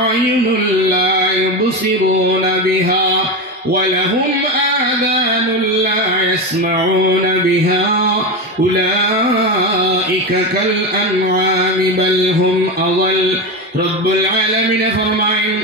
أعين لا يبصرون بها ولهم آذان لا يسمعون بها أولئك كالأنعام بل هم أضل رب العالمين فرمائن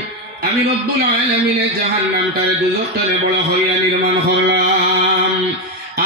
আমি রব্বুল আলামিনের জাহান্নামটারে দুজখটারে বড় হইয়া নির্মাণ করলাম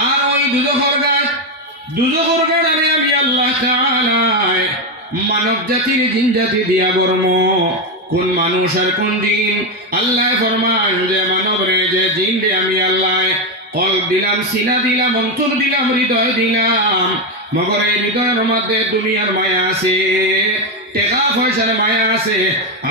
আর ওই দুজখের গাড় আমি আল্লাহ তাআলা মানব জাতির জিন জাতি দিয়া বর্ম কোন মানুষ আর কোন জিন আল্লাহ ফরমান যে মানব রে যে জিন রে আমি আল্লাহ কলব দিলাম সিনা দিলাম অন্তর দিলাম হৃদয় দিলাম মগর এই হৃদয়ের মধ্যে দুনিয়ার মায়া আছে টাকা পয়সার মায়া আছে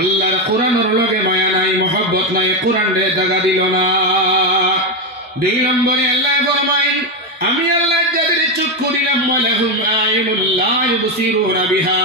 আল্লাহর কোরআনের লগে মায়া নাই মহব্বত নাই কোরআন রে দাগা দিল না দুই নম্বরে আল্লাহ ফরমাইন আমি আল্লাহ যাদের চক্ষু দিলাম ওয়ালাহুম আইনুল লা ইবসিরুনা বিহা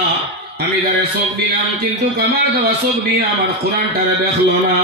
আমি যারে চোখ দিলাম কিন্তু আমার দেওয়া চোখ দিয়ে আমার কোরআনটারে দেখলো না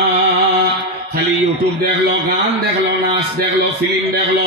খালি ইউটিউব দেখলো গান দেখলো নাচ দেখলো ফিল্ম দেখলো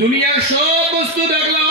দুনিয়ার সব বস্তু দেখলো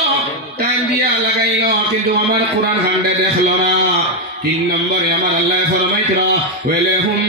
টাইম দিয়া লাগাইলো কিন্তু আমার কোরআন খান্ডে দেখলো না তিন নম্বরে আমার আল্লাহ ফরমাইতরা ওয়ালাহুম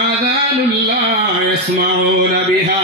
আযানুল লা ইয়াসমাউনা বিহা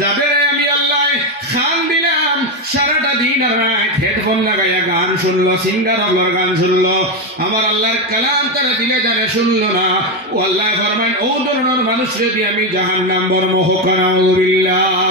যাদের আমি আল্লাহ খান দিলাম সারাটা দিন আর রাত হেডফোন লাগাইয়া গান শুনলো সিঙ্গার হলোর গান শুনলো আমার আল্লাহর কালাম তারা দিলে জানে শুনলো না ও আল্লাহ ফরমান ও ধরনের মানুষরে দিয়ে আমি জাহান্নাম বর্মহ নাউযুবিল্লাহ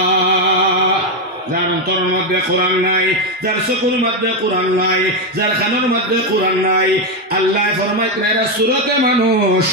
যার অন্তরের মধ্যে কোরআন নাই যার চকুর মধ্যে কোরআন নাই যার কানের মধ্যে কোরআন নাই আল্লাহ ফরমাইতেন এরা সুরতে মানুষ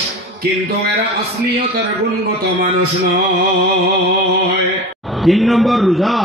কিন্তু এরা আসলিয়তের গুণগত মানুষ নয় 3 নম্বর রোজা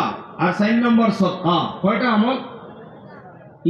আর 4 নম্বর সদকা কয়টা আমল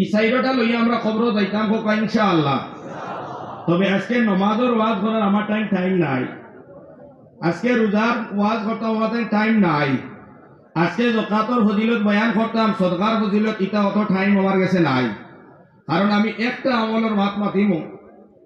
এই চাইরটা লইয়া আমরা খবর যাইতাম হোক ইনশাআল্লাহ তবে আজকে নামাজের ওয়াজ করার আমার টাইম নাই আজকে রোজার ওয়াজ করতে আমাদের টাইম নাই আজকে যাকাতের ফজিলত বয়ান করতাম সদকার ফজিলত এটা অত টাইম আমার কাছে নাই কারণ আমি একটা আমলের মাত মাতিম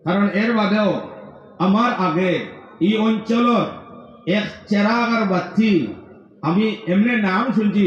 কারণ এর বাদেও আমার আগে এই অঞ্চলের এক চেরাগ আর বাতি আমি এমনি নাম শুনছি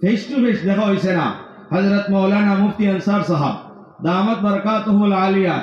ফেস টু ফেস দেখা হয়েছে না হযরত মাওলানা মুফতি আনসার সাহেব দামাত বরকাতুহুল আলিয়া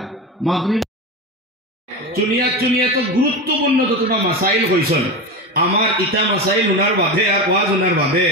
মাগরিব চুনিয়া তো গুরুত্বপূর্ণ যতটা মাসাইল হইছেন আমার ইটা মাসাইল উনার বাদে আর ওয়াজ উনার বাদে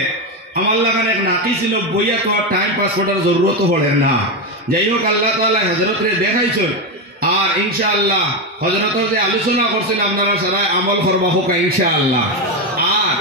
আমার লাগান এক নাকি ছিল বইয়া তো আর টাইম পাস করার জরুরত পড়ে না যাই হোক আল্লাহ তাআলা হযরত রে দেখাইছেন আর ইনশাআল্লাহ হযরতের যে আলোচনা করছেন আপনারা সারা আমল করবা হোক ইনশাআল্লাহ আর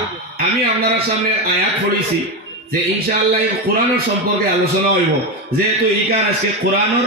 আমি আপনারা সামনে আয়াত পড়িছি যে ইনশাআল্লাহ কোরআনের সম্পর্কে আলোচনা হইব যেহেতু এইখান আজকে কোরআনের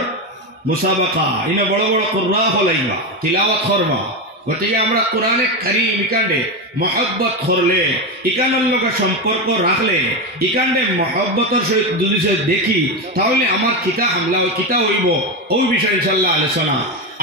মুসাবাকা ইনা বড় বড় কুররা হলাইবা তিলাওয়াত করবা গতিকে আমরা কোরআনে কারীম ইকান্ডে মহব্বত করলে ইকানের লগে সম্পর্ক রাখলে ইকান্ডে মহব্বতের সহিত যদি দেখি তাহলে আমার কিতা হামলা কিতা হইব ওই বিষয় ইনশাআল্লাহ আলোচনা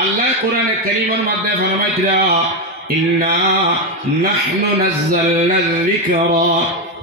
আল্লাহ কোরআনে কারীমের মাধ্যমে ফরমাইতরা ইন্না নাহনু নাযালনাল যিকরা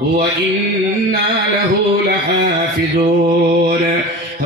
ওয়া ইন্না লাহু লাহাফিজুন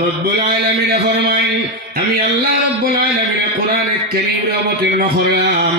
রব্বুল আলামিন ফরমাইন আমি আল্লাহ রব্বুল আলামিন কোরআনে কারীম অবতীর্ণ করলাম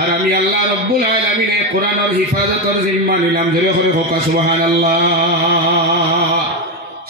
আর আমি আল্লাহ রব্বুল আলামিন কোরআনের হিফাজতের জিম্মা নিলাম জোরে করে হোক সুবহানাল্লাহ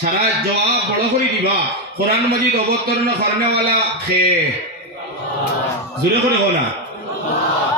সারা জবাব বড় করে দিবা কোরআন মাজিদ অবতীর্ণ করনেওয়ালা কে জোরে করে হোনা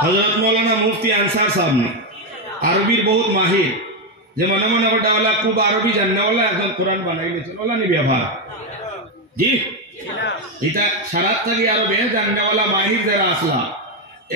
হযরত মাওলানা মুফতি আনসার সাহেব ने আরবির বহুত মাহির যে মনে মনে ওটা খুব আরবি জাননেওয়ালা একজন কোরআন বানাই নিয়েছেন ওলা নি ব্যবহার জি এটা সারাত থেকে আরবে জাননেওয়ালা মাহির যারা আসলা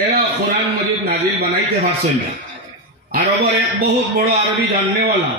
এরা কোরআন মাজিদ নাজিল বানাইতে পারছেন না আরবের এক বহুত বড় আরবি জাননেওয়ালা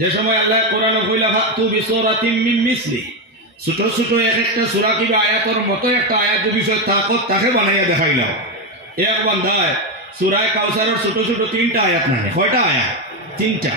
যে সময় আল্লাহ কোরআন কইলা ফাতু বিসূরাতিন মিন মিসলি ছোট ছোট এক একটা সূরা কিবা আয়াতের মতো একটা আয়াত যদি তাকত তাকে বানাইয়া দেখাইলা এক বান্দায় সূরা কাউসারের ছোট ছোট 3টা আয়াত না কয়টা আয়াত 3টা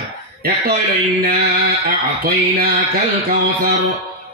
একটা হইল ইন্না আ'তাইনাকাল কাউসার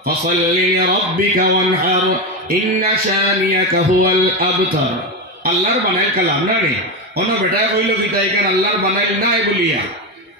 ফসল্লি লিরাব্বিকা ওয়ানহার ইন্না শানিয়াকা হুয়াল আবতার আল্লাহর বানাইল কালাম না রে অন্য বেটা কইল গীতা এখানে আল্লাহর বানাইল নাই বলিয়া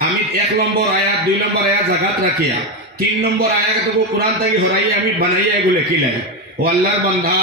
আমি 1 নম্বর আয়াত 2 নম্বর আয়াত জাগাত রাখিয়া 3 নম্বর আয়াত তো কোরআন থেকে হরাইয়া আমি বানাইয়া এগুলো লিখিলাই ও আল্লাহর বান্দা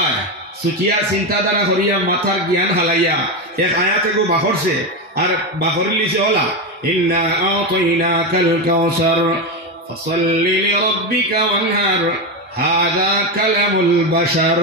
সুচিয়া চিন্তাধারা করিয়া মাথার জ্ঞান হালাইয়া এক আয়াতে গো বাহরছে আর বাহর লিছে ওলা ইন্না আ'তাইনাকাল কাউসার ফসল্লি লিরাব্বিকা ওয়ানহার হাযা কালামুল বাশার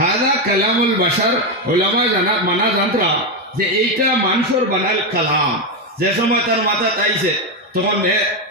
হাদা কালামুল বাশার উলামা জানা মানা জানতরা যে এইটা মানুষের বানাল কালাম যে সময় তার মাথা আইছে তখন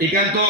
এখান তো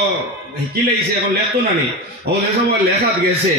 শিকিলেইছে এখন লেখতো না নি ও যে সময় লেখাত গেছে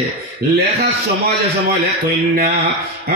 লেখার সময় যে সময় লেখতইনা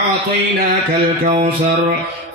আতাইনা কাল কাউসার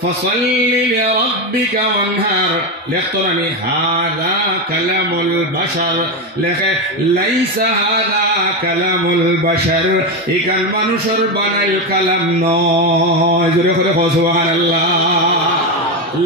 ফসল্লি লিরাব্বিকা ওয়ানহার লেখতো না নি হাদা কালামুল বাশার লেখে লাইসা হাদা কালামুল বাশার এখান মানুষের বানাল কালাম নয় জোরে করে সুবহানাল্লাহ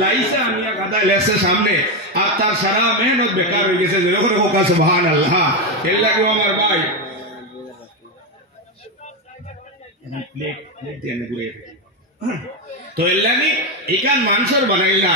লাইসা আমিয়া গাদা লেখছে সামনে আর তার সারা মেহনত বেকার হয়ে গেছে যেরকম হোকা সুবহানাল্লাহ এর লাগে আমার ভাই তো এর লাগে এখান মানুষের বানাইল না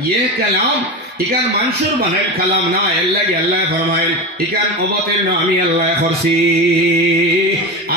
ये कलाम इकान मंशूर बनाइल कलाम ना अल्लाह की अल्लाह फरमाइल इकान अवतीर्ण আমি আল্লাহ করছি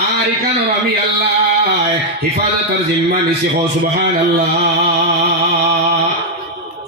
আর ইকান আমি আল্লাহ হিফাজতের জিম্মা নিছি সুবহানাল্লাহ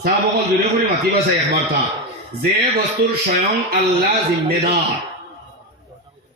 সাহাবগণ জুড়ে করে মাতিবা চাই একবার তা যে বস্তুর স্বয়ং আল্লাহ জিম্মেদার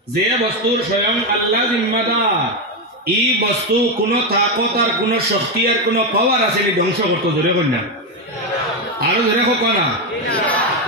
যে বস্তুর স্বয়ং আল্লাহ জিম্মেদার এই বস্তু কোনো তাকত আর কোনো শক্তি আর কোনো পাওয়ার আছে নি ধ্বংস করতে জোরে কই না আরো জোরে হোক না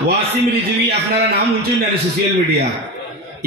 ওয়াসিম রিজভি আপনারা নাম শুনছেন না সোশ্যাল মিডিয়া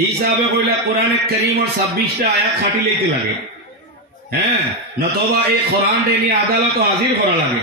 এই সাহাবে কইলা কোরআনে কারীমের 26টা আয়াত খাটি লইতে লাগে হ্যাঁ নতবা এই কোরআন নিয়ে আদালত হাজির করা লাগে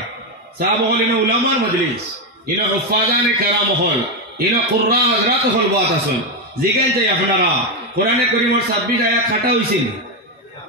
সাহাব হলেন উলামার মজলিস ইনো হুফাজানে কেরাম হল ইনো কুররা হযরত হল বাত আসুন জিগাই চাই আপনারা কোরআনে কারীমের 26 আয়াত খাটা হইছেন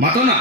মাতো না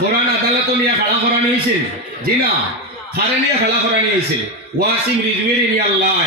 কোরআন আদালত নিয়ে খাড়া করানি হইছে জি না খারে নিয়ে খাড়া করানি হইছে ওয়াসিম রিজভির নিয়ে আল্লাহ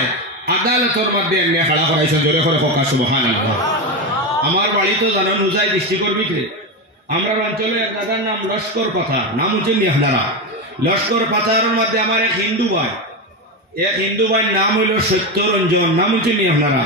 আদালতের মধ্যে নিয়ে খাড়া করাইছেন জোরে করে কোকা সুবহানাল্লাহ আমার বাড়ি তো জানো নুজাই ডিস্ট্রিক্টর ভিতরে আমরা অঞ্চলে এক জায়গার নাম লস্কর পাথা নাম হচ্ছেন নি আপনারা লস্কর পাথারের মধ্যে আমার এক হিন্দু ভাই নাম হইল সত্যরঞ্জন নাম হচ্ছেন নি আপনারা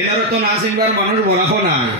এনারও তো না চিনবার মানুষ বরাফ নাই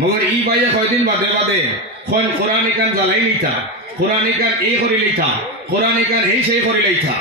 মগর ই ভাইয়ে কয়দিন বাদে বাদে খন কোরআন ইকান জ্বালাই লইতা কোরআন ইকান এই করে লইতা কোরআন ইকান এই সেই করে লইতা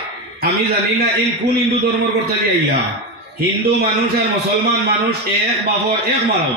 আমি জানি না এই কোন হিন্দু ধর্মের করতে যাইলা হিন্দু মানুষ আর মুসলমান মানুষ এক বাপর এক মারাও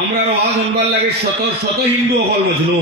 আমরা আওয়াজ শুনবার লাগে শত শত হিন্দু অকল মজনু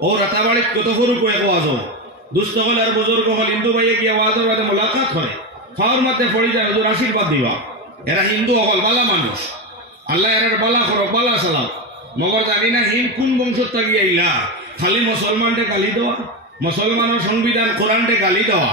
ও রাতাবাড়িত কত সরু কয়েক আওয়াজ দুস্থ হল আর বুজুর্গ হল হিন্দু ভাইয়ে গিয়ে আওয়াজের বাদে মোলাকাত করে খাওয়ার মধ্যে পড়ে যায় হুজুর আশীর্বাদ দিবা এরা হিন্দু অকল বালা মানুষ আল্লাহ এর বালা করো বালা চালাও মগর জানি না হিন কোন বংশত থাকি আইলা খালি মুসলমানকে গালি দেওয়া মুসলমানের সংবিধান কোরআনকে গালি দেওয়া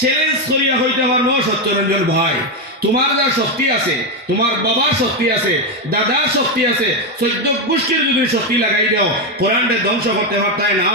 চ্যালেঞ্জ করিয়া হইতে পারবো সত্যরঞ্জন ভাই তোমার যা শক্তি আছে তোমার বাবার শক্তি আছে দাদার শক্তি আছে 14 গোষ্ঠীর যদি শক্তি লাগাই দাও কোরআনকে ধ্বংস করতে পারতাই না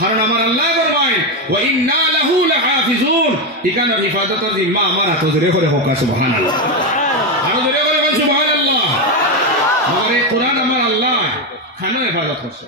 কারণ আমার আল্লাহ ফরমায় ওয়া ইন্না লাহু লাহাফিজুন ইকান হিফাজতের জিম্মা আমার হাতে ধরে করে হোক সুবহানাল্লাহ আর ধরে করে সুবহানাল্লাহ আমার এই কোরআন আমার আল্লাহ খানো হেফাজত করছে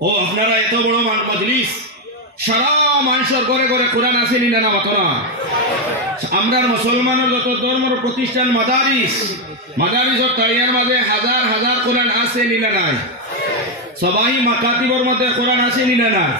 ও আপনারা এত বড় মজলিস সারা মানুষের ঘরে ঘরে কোরআন আছে নি না মত না আমরা মুসলমানের যত ধর্মের প্রতিষ্ঠান মাদারিসের তালিয়ার মাঝে হাজার হাজার কোরআন আছে নি না নাই সবাই মাকাতিবর মধ্যে কোরআন আছে নি না নাই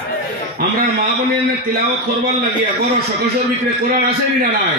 আমরা মা বোনের তিলাওয়াত করবার লাগিয়া গরো সকসের ভিতরে কোরআন আছে নি না নাই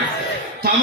তাম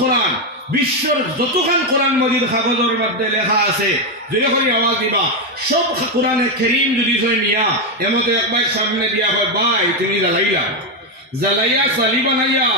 কোরআন বিশ্বর যতখান কোরআন মজিদ কাগজের মধ্যে লেখা আছে যদি করে আওয়াজ দিবা সব কোরআনে কারীম যদি জয় নিয়া এমতে একবার সামনে দিয়া হয় ভাই তুমি জ্বালাইয়া সালি বানাইয়া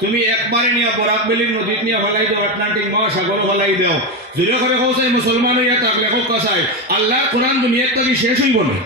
তুমি একবারে নিয়া বরাক বেলির নদীত নিয়া ফেলাই দাও আটলান্টিক মহাসাগর ফেলাই দাও যদি করে কৌসাই মুসলমান হইয়া তাক লেখক কাছাই আল্লাহর কোরআন দুনিয়ার থেকে শেষ হইব না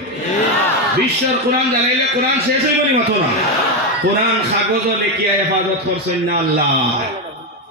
বিশ্বর কোরআন জ্বালাইলে কোরআন শেষ হইব নি মাত্র না কোরআন কাগজ লেখিয়া হেফাজত করছেন না আল্লাহ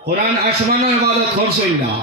কোরআন আসমানো হেফাজত করছেন না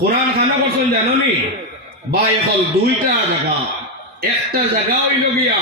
কোরআন খানা করছেন জানো নি বা এখন দুইটা জায়গা একটা জায়গা হইল গিয়া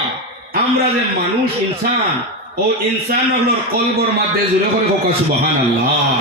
আমরা যে মানুষ ইনসান ও ইনসান হলোর কলবর মধ্যে জুড়ে করে হোক সুবহানাল্লাহ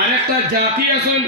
আর একটা জাতি আছেন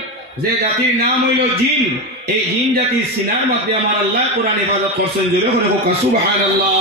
যে জাতির নাম হইল জিন এই জিন জাতির সিনার মধ্যে আমার আল্লাহ কোরআন হেফাজত করছেন জুড়ে করে হোক সুবহানাল্লাহ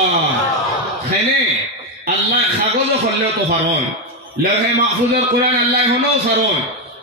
খেনে আল্লাহ কাগজ করলেও তো ফারন লৌহে মাহফুজের কোরআন আল্লাহ হলেও ফারন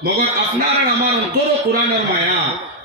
মগর আপনার আর আমার অন্তর কোরআনের মায়া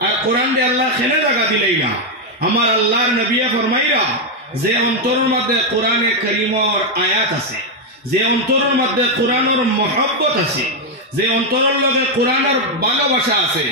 আর কোরআন দিয়ে আল্লাহ খেলে জায়গা দিলেই না আমার আল্লাহর নবিয়ে ফরমাইরা যে অন্তরের মধ্যে কোরআনে কারীমের আয়াত আছে যে অন্তরের মধ্যে কোরআনের মহব্বত আছে যে অন্তরের লগে কোরআনের ভালোবাসা আছে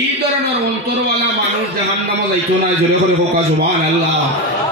এই ধরনের অন্তরওয়ালা মানুষ জাহান্নামে যাইতো না জোরে করে হোক সুবহানাল্লাহ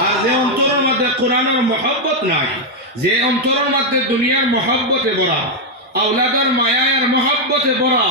আর যে অন্তরের মধ্যে কোরআনের মহব্বত নাই, যে অন্তরের মধ্যে দুনিয়ার মহব্বতে ভরা, আওলাদের মায়ার মহব্বতে ভরা,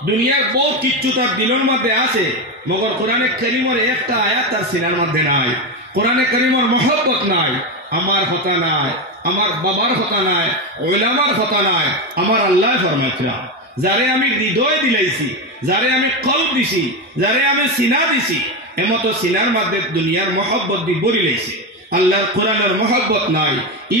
দুনিয়ার বহু কিচ্ছু তার দিলের মধ্যে আছে, মগর কোরআনে কারীমের একটা আয়াত তার সিনার মধ্যে নাই। কোরআনে কারীমের মহব্বত নাই, আমার কথা নাই, আমার বাবার কথা নাই, উলামার কথা নাই, আমার আল্লাহ ফরমাইছিলাম যারে আমি হৃদয় দিলাইছি, যারে আমি কলব দিছি, যারে আমি সিনা দিছি, এমতো সিনার মধ্যে দুনিয়ার মহব্বত দি ভরি লাইছে, আল্লাহর কোরআনের মহব্বত নাই, ই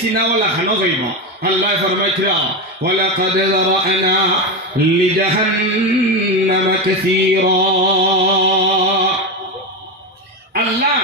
সিনাওয়ালা খানো যাইবা। আল্লাহ ফরমাইছিলাম ওয়ালাকাদ যারানা লিজাহান্নামা কাসীরা, আল্লাহ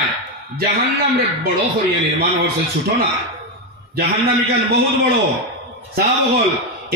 জাহান্নাম রে বড় করিয়া নির্মাণ করছে, ছোট না। জাহান্নাম ইকান বহুত বড়। সাহাব হল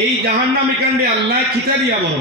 এই জাহান্নাম ইকান দিয়ে আল্লাহ খিতা দিয়া বড়।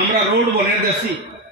আমরা রোড বনে দেখছি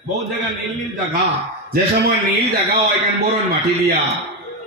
বহুত জায়গা নীল নীল জায়গা, যে সময় নীল জায়গা হয় এখানে বড় মাটি দিয়া,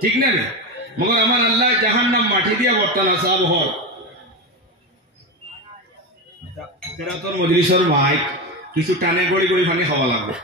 ঠিক না রে? মগর আমার আল্লাহ জাহান্নাম মাটি দিয়া বর্তানা। সাহাব হল তোর মজলিসের মাইক কিছু টানে গড়ি গড়ি পানি খাওয়া লাগবে।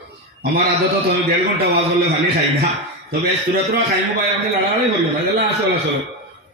আমার আদত তো আমি 1.5 ঘন্টা ওয়াজ করলে পানি খাই না, তবে তুরা তুরা খাইমু ভাই, আপনি লাড়ালাড়ি করলো না, গেলে আসল আসল।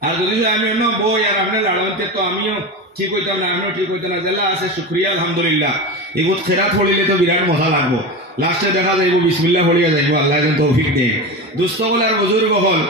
আর যদি আমি অন্য বই আর আপনি লাড়াতে তো আমিও ঠিক হইতাম না, আমিও ঠিক হইতাম না। জেলা আছে শুক্রিয়া আলহামদুলিল্লাহ, এগুলো খেরাত পড়িলে তো বিরাট মজা লাগবো। লাস্টে দেখা যাইব বিসমিল্লাহ পড়িয়া যাইব, আল্লাহ যেন তৌফিক দেয়। দুস্থ হল আর বুজুর্গ হল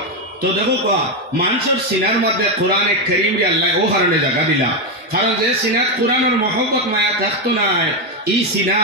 তো দেখো কোয়া মানুষের সিনার মধ্যে কোরআনে কারীম রে আল্লাহ ও কারণে জায়গা দিলা, কারণ যে সিনাত কোরআনের মহব্বত মায়া থাকতো নাই, এই সিনা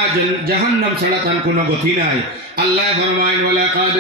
জাহান্নাম ছাড়া তার কোনো গতি নাই। আল্লাহ ফরমায় ওয়ালাকাদ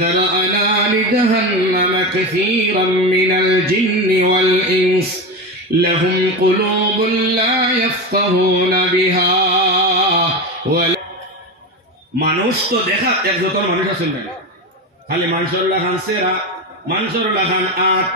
যারানা লিজাহান্নামা কাসীরাম মিনাল জিন্নি ওয়াল ইনস লাহুম কুলুবুন লা ইয়াফকাহুনা বিহা। মানুষ তো দেখা এক যত মানুষ আছেন না, খালি মানুষের লাগান সেরা, মানুষের লাগান আট,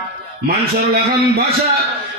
মানুষের লাগান ভাষা,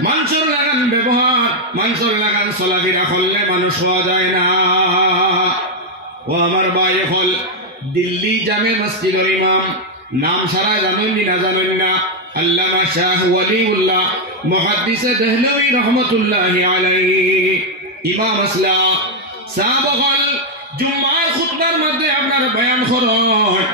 মানুষের লাগান ব্যবহার, মানুষের লাগান চলাফেরা করলে মানুষ হওয়া যায় না। ও আমার ভাই হল দিল্লি জামে মসজিদের ইমাম, নাম সারা জানেন না জানেন না, আল্লামা শাহ ওয়ালিউল্লাহ মুহাদ্দিস দেহলভী রহমতুল্লাহি আলাইহি ইমাম আসলা সাহাব হল জুম্মার খুতবার মধ্যে আপনার বয়ান করেন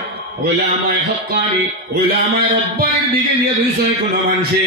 উলামায়ে হক্কানি, উলামায়ে রব্বানির দিকে দিয়ে দুইশো কোন মানুষে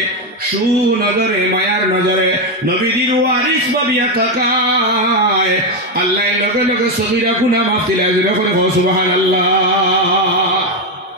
সুনজরে মায়ার নজরে নবীদের ওয়ারিস ভাবিয়া থাকায় আল্লাহ লগে লগে সগীরা গুনাহ মাফ দিলা যখন সুবহানাল্লাহ।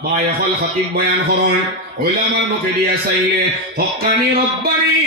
ভাই হল খতিব বয়ান করেন উলামার মুখে দিয়া চাইলে হক্কানি রব্বানি,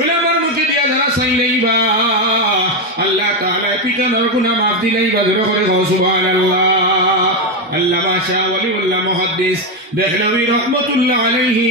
উলামার মুখে দিয়া যারা চাইলেইবা আল্লাহ তাআলা পিছনের গুনাহ মাফ দিলেইবা যখন সুবহানাল্লাহ। আল্লামা শাহ ওয়ালিউল্লাহ মুহাদ্দিস দেহলভী রহমতুল্লাহ আলাইহি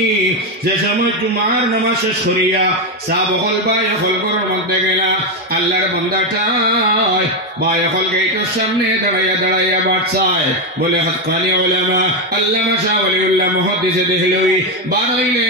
যে সময় জুমার নামাজ শেষ করিয়া সাহাব হল ভাই হল ঘরের মধ্যে গেলা, আল্লাহর বান্দাটাই ভাই হল গেটের সামনে দাঁড়াইয়া দাঁড়াইয়া বাচ্চায় বলে হক্কানি উলামা আল্লামা শাহ ওয়ালিউল্লাহ মুহাদ্দিস দেহলভী বানাইলে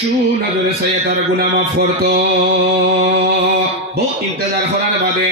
সুনজরে চাইয়া তার গুনাহ মাফ করতো। বহুত ইন্তজার করার বাদে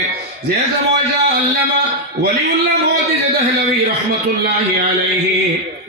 যে সময় আল্লামা ওয়ালিউল্লাহ মুহাদ্দিস দেহলভী রহমতুল্লাহি আলাইহি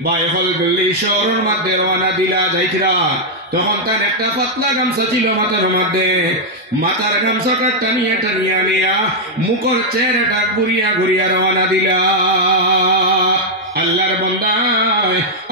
ভাই হল দিল্লি শহরের মধ্যে রওনা দিলা যাইতরা, তখন তার একটা পাতলা গামছা ছিল মাথার মধ্যে, মাথার গামছাটা টানিয়া টানিয়া নিয়া মুখর চেহারাটা ঘুরিয়া ঘুরিয়া রওনা দিলা। আল্লাহর বান্দা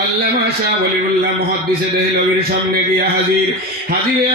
আল্লামা শাহ ওয়ালিউল্লাহ মুহাদ্দিস দেহলভীর সামনে গিয়া হাজির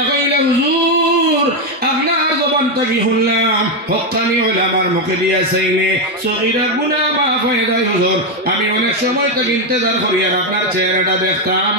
কইলা হুজুর আপনার জবান থেকে শুনলাম হক্কানি উলামার মুখে দিয়া চাইলে সগীরা গুনাহ মাফ হয়ে যায় হুজুর। আমি অনেক সময় থেকে ইন্তজার করি আর আপনার চেহারাটা দেখতাম,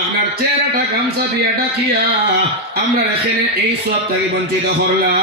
আপনার চেহারাটা গামছা দিয়া ডাকিয়া আমরা এখানে এই সব থেকে বঞ্চিত করলাম।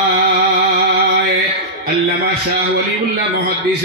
আল্লামা শাহ ওয়ালিউল্লাহ মুহাদ্দিস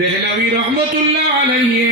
দেহলভী রহমতুল্লাহ আলাইহি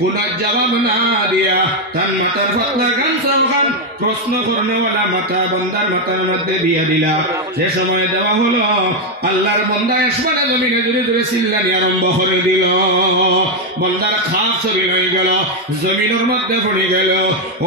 কোন জবাব না দিয়া তার মাথার পাতলা গামছা খান প্রশ্ন করনেওয়ালা মাথা বন্দার মাথার মধ্যে দিয়ে দিলা। যে সময় দেওয়া হলো আল্লাহর বন্দা আসমানে জমিনে জুড়ে জুড়ে চিল্লানি আরম্ভ করে দিল, বন্দার খাপ ছবি হয়ে গেল, জমিনের মধ্যে পড়ে গেল।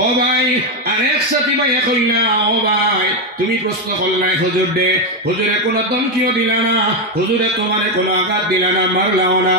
ও ভাই আরেক সাথী ভাই কইলা ও ভাই তুমি প্রশ্ন করলাই হুজুর দে, হুজুরে কোনো ধমকিও দিলা না, হুজুরে তোমারে কোনো আঘাত দিলা না, মারলাও না,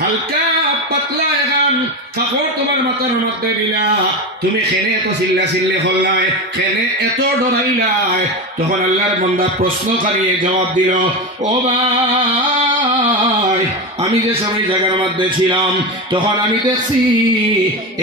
হালকা পাতলা এখন কাপড় তোমার মাথার মধ্যে দিলা, তুমি খেনে এত চিল্লা চিল্লি হল্লাই, খেনে এত ডরাইলাই। তখন আল্লাহর বান্দা প্রশ্ন করিয়ে জবাব দিল ও ভাই ভাই আমি যে সময় জায়গার মধ্যে ছিলাম তখন আমি দেখছি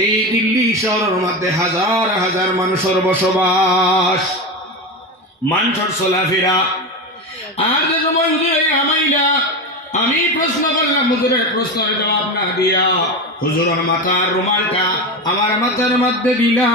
এই দিল্লি শহরের মধ্যে হাজার হাজার মানুষের বসবাস, মানুষের চলাফেরা। আর যে সময় হুজুরে আমাইলা আমি প্রশ্ন করলাম, হুজুরের প্রশ্নের জবাব না দিয়া হুজুরের মাথার রুমালটা আমার মাথার মধ্যে দিলা,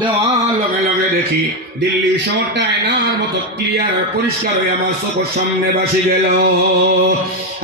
দেওয়ার লগে লগে দেখি দিল্লি শহরটা আয়নার মতো ক্লিয়ার পরিষ্কার হয়ে আমার চোখের সামনে বাসি গেল।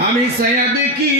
আমি চাইয়া দেখি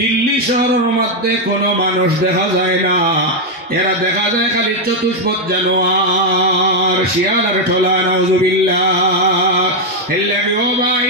দিল্লি শহরের মধ্যে কোনো মানুষ দেখা যায় না, এরা দেখা যায় খালি চতুষ্পদ জানোয়ার, শিয়াল আর ঠোলা। নাউজুবিল্লাহ। ও ভাই,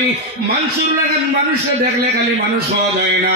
মানুষকে দেখলে খালি মানুষ হওয়া যায় না,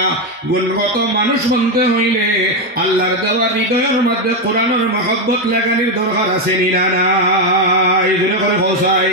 গুণগত মানুষ বনতে হইলে আল্লাহর দেওয়া হৃদয়ের মধ্যে কোরআনের মহব্বত লাগানির দরকার আছে নিনা নাই? করে পৌঁছাই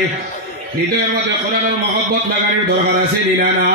হৃদয়ের মধ্যে কোরআনের মহব্বত লাগানির দরকার আছে নিনা না?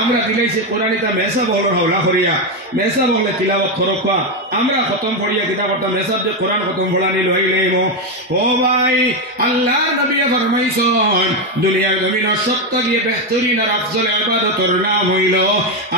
আমরা দিলেছি কোরআনিতা মেসা বহল হাওলা করিয়া, মেসা বহলে তিলাওয়াত করবা, আমরা খতম পড়িয়া কিতাব করতাম, মেসাব যে কোরআন খতম পড়ানি লইলেইব। ও ভাই, আল্লাহর নবী ফরমাইছেন দুনিয়ার জমিন সত্য গিয়ে বেহতরিন আর আফজল ইবাদতের নাম হইল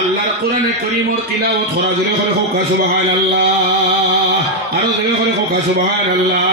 আল্লাহর কোরআনে কারীমের তিলাওয়াত করা। জোরে করে হোক সুবহানাল্লাহ, আরো জোরে করে হোক সুবহানাল্লাহ।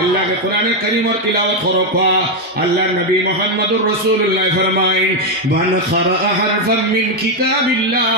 আল্লাহর কোরআনে কারীমের তিলাওয়াত করবা। আল্লাহর নবী মুহাম্মদুর রাসূলুল্লাহ ফরমায় মান খারা হারফান মিন কিতাবিল্লাহ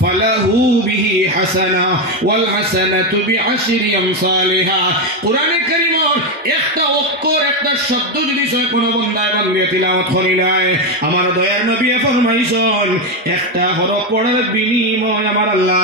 ফালাহু বিহি হাসানা ওয়াল হাসানাতু বিআশরি আমসালিহা। কোরআনে কারীমের একটা অক্ষর একটা শব্দ যদি কোন বান্দায় বান্দিয়ে তিলাওয়াত করিলাই, আমার দয়ার নবী ফরমাইছেন একটা হরফ পড়ার বিনিময় আমার আল্লাহ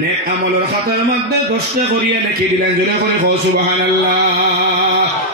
নেক আমলের খাতার মধ্যে 10টা করিয়া লিখে দিলেন। জোরে করে সুবহানাল্লাহ।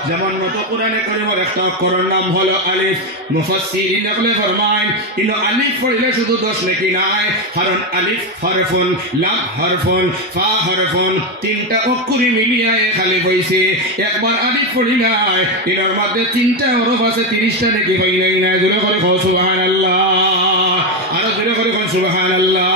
যেমন মতো কোরআনে কারীমের একটা অক্ষরের নাম হলো আলিফ। মুফাসসিরিন নকলে ফরমায় ইনো আলিফ পড়লে শুধু 10 নেকি নাই, কারণ আলিফ হরফুন, লাম হরফুন, ফা হরফুন, 3টা অক্ষরই মিলিয়ে খালি হইছে। একবার আলিফ পড়িলাই এর মধ্যে 3টা হরফ আছে, 30টা নেকি হইলাই না? জোরে করে সুবহানাল্লাহ, আরো জোরে করে সুবহানাল্লাহ।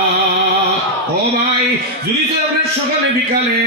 ও ভাই, যদি আপনি সকালে বিকালে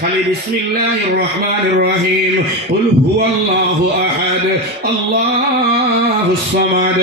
খালি বিসমিল্লাহির রহমানির রহিম কুল হুয়াল্লাহু আহাদ আল্লাহুস সামাদ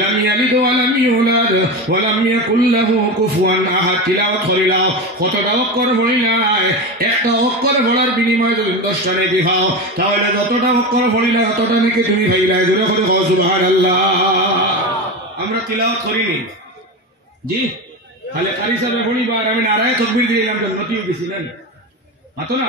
লাম ইয়ালিদ ওয়া লাম ইউলাদ ওয়া লাম ইয়াকুল লাহু কুফুয়ান আহাদ তিলাওয়াত করিলাও, কতটা অক্ষর পড়িলাই? একটা অক্ষর পড়ার বিনিময়ে যদি 10টা নেকি পাও, তাহলে যতটা অক্ষর পড়িলাই ততটা নেকি তুমি পাইলাই। জোরে করে সুবহানাল্লাহ। আমরা তিলাওয়াত করিনি জি, খালি কারি সাহেব পড়িবার আমি নারায় তকবীর দিলাম তো নতিও গেছিলেন মাতো না?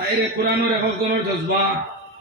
আরে কোরআনের একজনের জজবা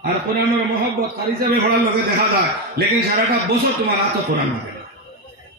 আর কোরআনের মহব্বত কারি সাহেব পড়ার লোকে দেখা যায়, লেকিন সারাটা বছর তোমার হাত কোরআন হবে।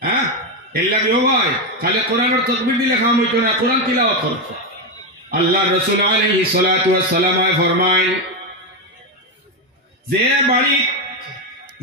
হ্যাঁ, এর লাগে ও ভাই খালি কোরআনের তকবীর দিলে কাম হইতো না, কোরআন তিলাওয়াত করতে। আল্লাহর রাসূল আলাইহিস সালাতু ওয়াস সালাম ফরমায় যে বাড়ি,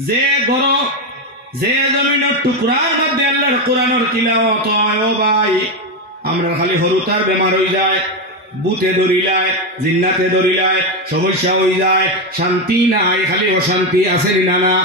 যে ঘর, যে জমিনের টুকরার মধ্যে আল্লাহর কোরআনের তিলাওয়াত হয়, ও ভাই আমরা খালি হরুতার বেমার হয়ে যায়, বুতে দরিলায়, জিন্নাতে দরিলায়, সমস্যা হয়ে যায়, শান্তি নাই, খালি অশান্তি আছে না?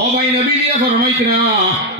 ও ভাই, নবী দিয়া ফরমাইতরা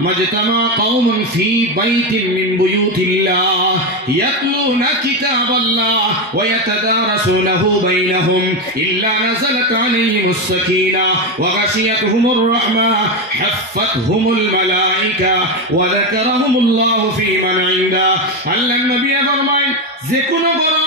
মাজতামা কওমুন ফি বাইতিন মিন বুয়ুতিল্লাহ ইয়াতলুনা কিতাবাল্লাহ ওয়া ইয়াতাদারাসুনাহু বাইনাহুম ইল্লা নাযালাত আলাইহিমুস সাকিনাহ ওয়া গাশিয়াতুহুমুর রাহমাহ হাফফাতহুমুল মালায়েকা ওয়া যাকারাহুমুল্লাহু ফি মান ইনদা। আল্লাহর নবী ফরমায় যে কোনো বড়,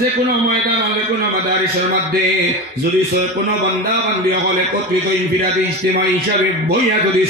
যে কোনো ময়দান, যে কোনো মাদারিসের মধ্যে যদি কোনো বান্দা বান্দি হলে একত্রিত ইনফিরাদি ইজতিমা হিসাবে বইয়া যদি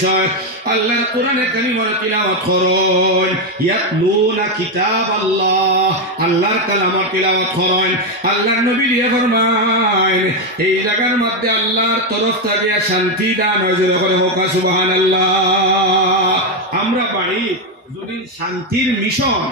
আল্লাহর কোরআনে কারীমের তিলাওয়াত করুন, ইয়াতলুনা কিতাবাল্লাহ, আল্লাহর কালামের তিলাওয়াত করুন। আল্লাহর নবী দিয়ে ফরমায় এই জায়গার মধ্যে আল্লাহর তরফ থেকে শান্তি দান হয়েছে। করে হোক সুবহানাল্লাহ। আমরা বাড়ি যদি শান্তির মিশন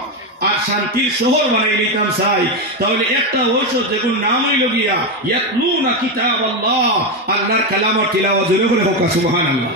আর শান্তির শহর বানাই নিতাম চাই, তাহলে একটা ঔষধ যেগুলো নাম হইল গিয়া ইয়াতলুনা কিতাবাল্লাহ, আল্লাহর কালামের তিলাওয়াত। জোরে করে হোক সুবহানাল্লাহ।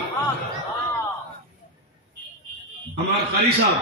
আমার কারি সাহেব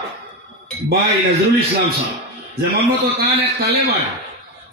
ভাই নজরুল ইসলাম সাহেব যেমন মতো কান এক তালেবান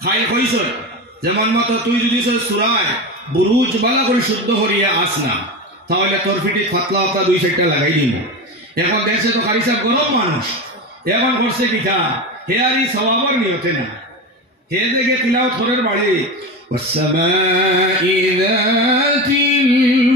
খাই কইস, যেমন মতো তুই যদি সুরায় বুরুজ বালা করে শুদ্ধ করিয়া আস না, তাহলে তোর ফিটি ফাতলা হতা 2-4টা লাগাই দিব। এখন দেখছে তো কারি সাহেব গরম মানুষ, এখন করছে কিটা হে আর এই সওয়াবের নিয়তে না, হে দেখে তিলাওয়াত করার বাড়ি ওয়াসসামাই যাতিল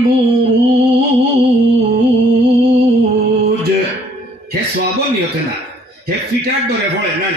বুরুজ নিয়তে না হে ফিটার ধরে পড়ে না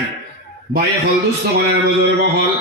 বাইয়ে হল দুস্থ করেন বুজুর্গ হল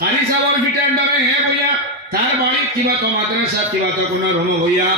কালি সাবর ফিটার ধরে হে বইয়া তার বাড়ি কিবা তো মাদ্রাসা কিবা তো কোনো রুম হইয়া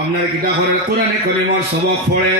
আপনার কিতা করে কোরআনে কারীমের সবক পড়ে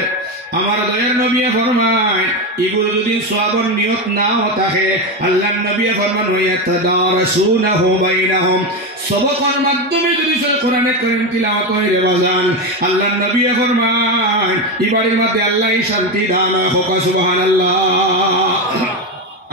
আমার দয়ার নবী ফরমান এগুলো যদি সওয়াবের নিয়ত নাও থাকে আল্লাহর নবী ফরমান ওয়া তাদারাসুনাহু বাইনাহুম সবকের মাধ্যমে যদি কোরআনে কারীম তিলাওয়াত হয় রে বাজান আল্লাহর নবী ফরমান এই বাড়ির মধ্যে আল্লাহই শান্তি দান হোক সুবহানাল্লাহ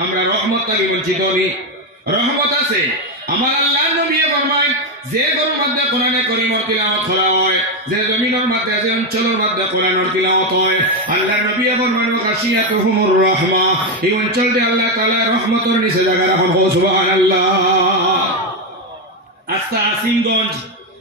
আমরা রহমত লাগি বঞ্চিত নি রহমত আছে আমার আল্লাহর নবী ফরমান যে ঘরের মধ্যে কোরআনে কারীমের তিলাওয়াত করা হয় যে জমিনের মধ্যে যে অঞ্চলের মধ্যে কোরআনের তিলাওয়াত হয় আল্লাহর নবী ফরমান খাশিয়াতুহুমুর রাহমা এই অঞ্চলটি আল্লাহ তাআলা রহমতের নিচে জায়গা রাখা হয় সুবহানাল্লাহ আস্তা আসিমগঞ্জ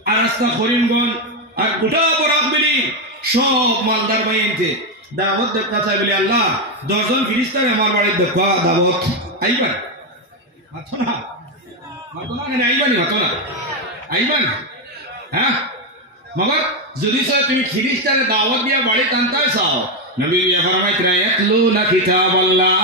আর আস্তা করিমগঞ্জ আর গোটা বরাকবিলি সব মালদার বাইনতে দাওয়াত দেখতে চাই বলে আল্লাহ 10 জন ফেরেশতা আমার বাড়িতে দেখা দাওয়াত আইবা আচ্ছা না মাতনা না আইবা নি মাতনা আইবা না হ্যাঁ মগর যদি তুমি ফেরেশতারে দাওয়াত দিয়া বাড়ি টানতে চাও নবী ফরমাইত ইয়াতলুনা কিতাবাল্লাহ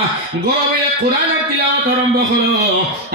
গরবে কোরআনের তিলাওয়াত আরম্ভ করো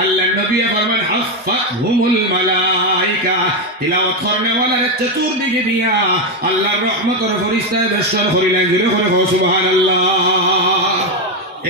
আল্লাহর নবী ফরমান হাফাতহুমুল মালায়েকা তিলাওয়াত করনে ওয়ালারে চতুর্দিকে দিয়া আল্লাহর রহমতের ফেরেশতা বেশর করিলেন জুরে করে সুবহানাল্লাহ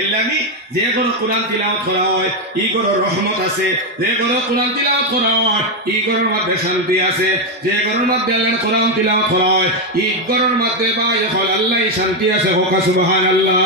এলাগি যে গরো কোরআন তিলাওয়াত করা হয় এই গরো রহমত আছে যে গরো কোরআন তিলাওয়াত করা হয় এই গরোর মধ্যে শান্তি আছে যে গরোর মধ্যে আল্লাহর কোরআন তিলাওয়াত করা হয় এই গরোর মধ্যে বাই হল আল্লাহই শান্তি আছে হোক সুবহানাল্লাহ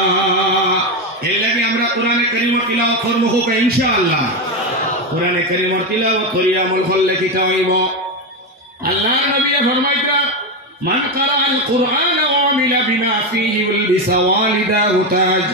এলাগি আমরা কোরআনে কারীমের তিলাওয়াত করব হোক ইনশাআল্লাহ কোরআনে কারীমের তিলাওয়াত করি আমল করলে কি হইব আল্লাহর নবী ফরমাইতা মান ক্বারাআল কুরআন ওয়া আমিলা বিমা ফীহি ওয়াল বিসাওয়ালিদাহু তাজ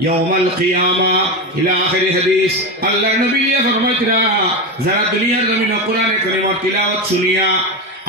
يوم القيامة إلى آخر حديث الله نبي فرمائترا যারা দুনিয়ার জমিনে কোরআন কারীমের তিলাওয়াত শুনিয়া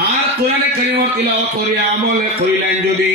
আর কোরআন কারীমের তিলাওয়াত করিয়া আমল করিলেন যদি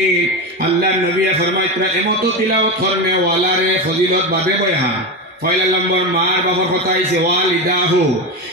আল্লাহর নবী ফরমাইতরা এমতো তিলাওয়াত করনে ওয়ালারে ফজিলত বাদে বয়ান পয়লা নম্বর মার বাবার কথা আইছে ওয়ালিদাহু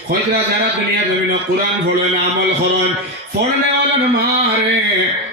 কইতরা যারা দুনিয়ার জমিনে কোরআন পড়েন আমল করেন পড়নে ওয়ালার মারে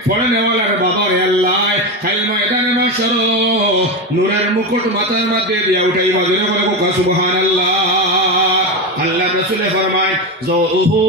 পড়নে ওয়ালার বাবারে আল্লাহ কাল ময়দানে মাশর নূরের মুকুট মাথার মধ্যে দিয়া উঠাইবা জোরে বলে সুবহানাল্লাহ আল্লাহ রাসূল ফরমায় যাউহু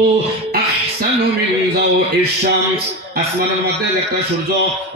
আহসানু মিন যাউইশ শামস আসমানের মধ্যে একটা সূর্য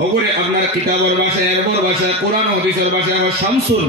ওপরে আপনার কিতাবের ভাষায় আরবর ভাষায় কোরআন ও হাদিসের ভাষায় আবার শামসুল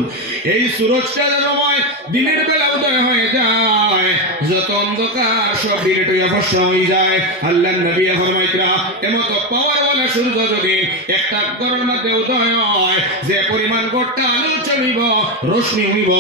এই সূরজটা সময় দিনের বেলা উদয় হয়ে যায় যত অন্ধকার সব দিনটা অবশ্য হয়ে যায় আল্লাহর নবী ফরমাইতরা এমত পাওয়ারওয়ালা সূর্য যদি একটা ঘরের মধ্যে উদয় হয় যে পরিমাণ গোটা আলো চলিব রোশনি হইব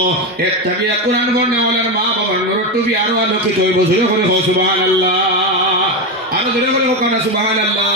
একটা গিয়া কোরআন পড়নেওয়ালার মা বাবার নূরের টুপি আরো আলোকিত হইব জোরে করে সুবহানাল্লাহ আরো জোরে করে কোন সুবহানাল্লাহ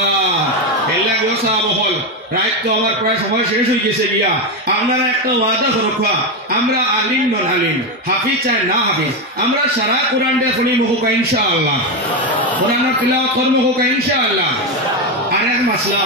এল্লা গোসা বহল রাত তো আমার প্রায় সময় শেষ হয়ে গেছে গিয়া আপনারা একটা ওয়াদা করবা আমরা আলিম নন আলিম হাফিজ চাই না হাফিজ আমরা সারা কোরআন দিয়ে শুনি মুখ ইনশাআল্লাহ কোরআনের তিলাওয়াত করব মুখ ইনশাআল্লাহ আর এক মাসলা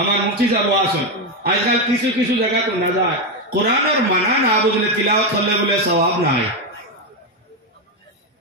আমার মুফতি সাহেব আছেন আজকাল কিছু কিছু জায়গা তো না যায় কোরআনের মানা না বুঝলে তিলাওয়াত করলে বলে সওয়াব নাই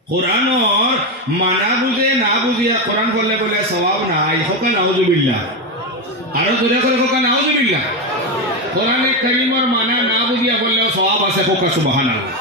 কোরআনের মানা বুঝে না বুঝিয়া কোরআন পড়লে বলে সওয়াব নাই হোক নাউজুবিল্লাহ আরো জোরে করে হোক নাউজুবিল্লাহ কোরআনে কারীমের মানা না বুঝিয়া বললেও সওয়াব আছে হোক সুবহানাল্লাহ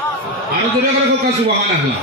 আরো জোরে করে হোক সুবহানাল্লাহ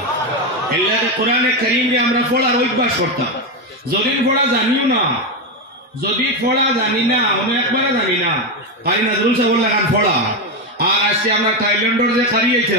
এল্লাকে কোরআনে কারীম যে আমরা পড়ার অভ্যাস করতাম যদি পড়া জানিও না যদি পড়া জানি না আমি একবারে জানি না কারি নজরুল সাহেব লাগান পড়া আর আজকে আমরা থাইল্যান্ডের যে কারি আছে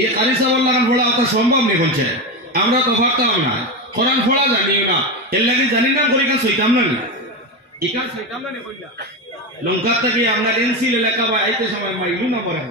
এই কারি সাহেব লাগান পড়া অত সম্ভব নেই বলছে আমরা তো পারতাম না কোরআন পড়া জানিও না এর লাগে জানি না করি কাজ হইতাম না ইকান হইতাম না কইলা লঙ্কা থেকে আমরা এনসিল এলাকা বা আইতে সময় মাইলু না পড়ে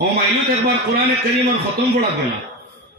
ও মাইলু একবার কোরআনে কারীমের খতম পড়া গেল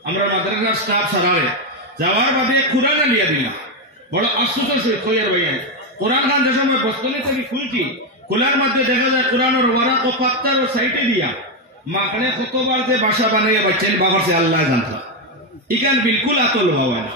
আমরা মাদ্রাসার স্টাফ সারারে যাওয়ার বাদে কোরআনে লিয়া দিলাম বড় আশ্চর্য সহিত কইয়ার ভাইয়া কোরআন খান যে সময় বস্তলে থেকে খুলছি খোলার মধ্যে দেখা যায় কোরআনের ওয়ারাক ও পাত্তার ও সাইটে দিয়া মাখনে কতবার যে বাসা বানিয়ে বাচ্চেন বাবার সে আল্লাহ জানতা ইকান বিলকুল আতল হওয়া না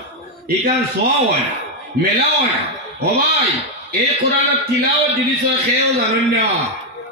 ইকান সোয়া হয় না মেলা হয় না ও ভাই এই কোরআনের তিলাওয়াত দিদিছ খেয়েও জানেন না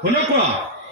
শোনো কোয়া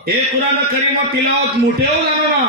এই কোরআনের কারীমের তিলাওয়াত মোটেও জানো না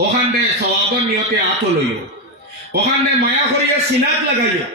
ওখানে সওয়াবের নিয়তে আতল হইও ওখানে মায়া করিয়া সিনাত লাগাইও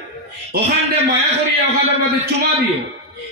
ওখানে মায়া করিয়া ওখানের মধ্যে চুমা দিও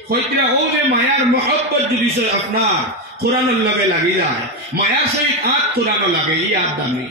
হইতরা ও যে মায়ার মহব্বত যদি আপনার কোরআনের লগে লাগি যায়, মায়ার সহিত আত কোরআন লাগে, ই আত দামি।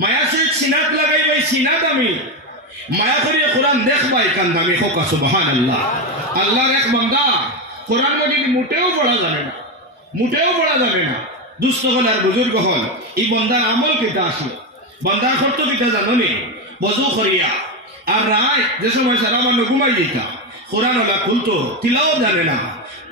মায়ার সহিত সিনাত লাগাই ভাই সিনা দামি। মায়া করিয়ে কোরআন দেখবাই কান দামি। হোক সুবহানাল্লাহ। আল্লাহর এক বান্দা কোরআন মজিদ মুটেও পড়া যাবে না, মুটেও পড়া যাবে না। দুস্থ হল আর বুজুর্গ হল, এই বন্দার আমল কিতা আসলো, বন্দার শর্ত কিতা জানো নি? বজু করিয়া আর রায় যে সময় সারা মানুষ ঘুমাই দিতা, কোরআন ওলা খুলতো, তিলাও জানে না,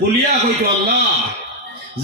কুলিয়া হইতো আল্লাহ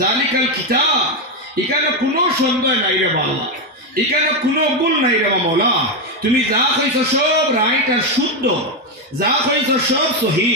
জালিকাল কিতাব, এখানে কোনো সন্দেহ নাই রে বাবা, এখানে কোনো ভুল নাই রে মাওলা, তুমি যা কইছ সব রাইট আর শুদ্ধ, যা কইছ সব সহি।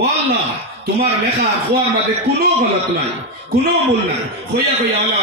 ও আল্লাহ, তোমার লেখা খোয়ার মধ্যে কোনো গলত নাই, কোনো ভুল নাই। কইয়া কইয়া আল্লাহ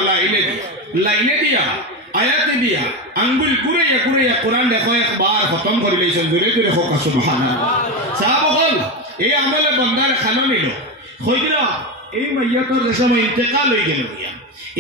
লাইনে দিয়া আয়াতে দিয়া আঙ্গুল কুড়াইয়া কুড়াইয়া কোরআন দেখো একবার খতম করে লইছেন। দূরে দূরে হোক সুবহানাল্লাহ। সাহাব হল এই আমলে বন্দার খানো নিল। কইরা এই মাইয়াতর যে সময় ইন্তেকাল হয়ে গেল,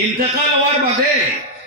ইন্তেকাল হওয়ার বাদে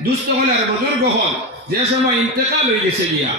দুস্থ হল আর বুজুর্গ হল, যে সময় ইন্তেকাল হয়ে গেছে গিয়া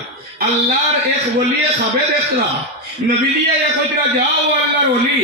আল্লাহর এক ওলিয়ে খাবে দেখলা, নবী দিয়া কইরা যাও আল্লাহর ওলি,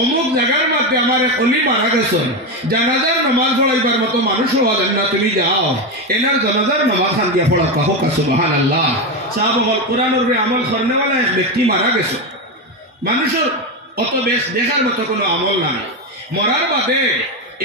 অমুক জায়গার মধ্যে আমার এক অলি মারা গেছেন, জানাজার নামাজ পড়াইবার মতো মানুষ হলেন না, তুমি যাও এনার জানাজার নামাজ খান দিয়া পড়া। হোক সুবহানাল্লাহ। সাহাব হল কোরআনের আমল করনেওয়ালা এক ব্যক্তি মারা গেছে, মানুষের অত বেশ দেখার মতো কোনো আমল নাই। মরার বাদে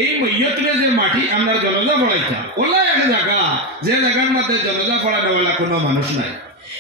এই মৈয়তরে যে মাটি আমরা জনাজা পড়াইতাম, ওলা এক জায়গা যে জায়গার মধ্যে জনাজা পড়ানোওয়ালা কোনো মানুষ নাই।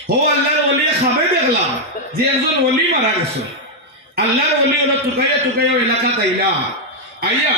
হো আল্লাহর ওলি খাবে দেখলাম যে একজন ওলি মারা গেছে, আল্লাহর ওলি ওরা টুকাইয়া টুকাইয়া এলাকা তাইলা আইয়া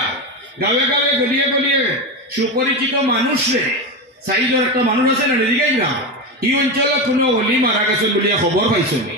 গাঁয়ে গাঁয়ে গলিয়ে গলিয়ে সুপরিচিত মানুষ রে, সাইজর একটা মানুষ আছে না এদিকেই না, এই অঞ্চলে কোনো ওলি মারা গেছেন বলিয়া খবর পাইছ নি?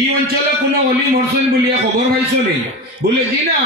এই অঞ্চলে কোনো অলি মরছেন বলিয়া খবর পাইছ নি? বলে জি না,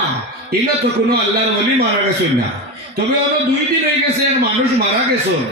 এগুলো তো কোনো আল্লাহর ওলি মারা গেছেন না। তবে ওরা 2 দিন হয়ে গেছে এক মানুষ মারা গেছেন,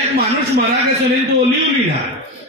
এক মানুষ মারা গেছেন, কিন্তু অলি উলি না,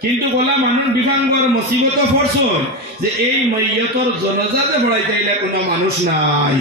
কিন্তু বলা মানুষ বিভাঙ্গর মুসিবত পড়ছেন যে এই মাইয়তর জানাজাতে পড়াইতে আইলা কোনো মানুষ নাই।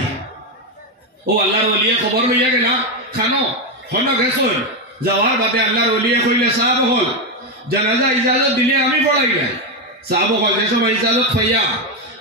ও আল্লাহর ওলিয়ে খবর লইয়া গেলা খানো হন গেছেন, যাওয়ার বাদে আল্লাহর ওলিয়ে কইলে সাহাব হল জানাজা ইজাজত দিলে আমি পড়াইলাই। সাহাব হল যে সময় ইজাজত পাইয়া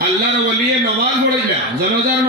আল্লাহর ওলিয়ে নামাজ পড়াইলা, জানাজার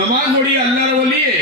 নামাজ পড়ি আল্লাহর ওলিয়ে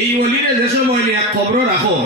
এই ওলিরে যে সময় নিয়ে খবর রাখো,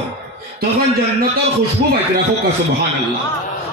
তখন জান্নাতের খুশবু পাইতে রাখো। সুবহানাল্লাহ।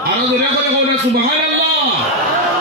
আরো জোরে করে কইনা সুবহানাল্লাহ।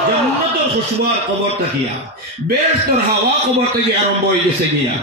জান্নাতের খুশবু আর কবর তাকিয়া বেশতর হাওয়া কবর থেকে আরম্ভ হয়ে গেছে গিয়া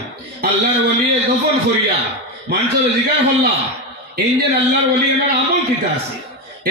আল্লাহর ওলিয়ে দফন করিয়া মানুষের জিজ্ঞাসা করলা ইঞ্জেন আল্লাহর ওলি এনার আমল কিতা আছে,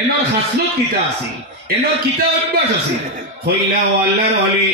এনার খাসলত কিতা আছে, এনার কিতা অভ্যাস আছে। কইলা ও আল্লাহর ওলি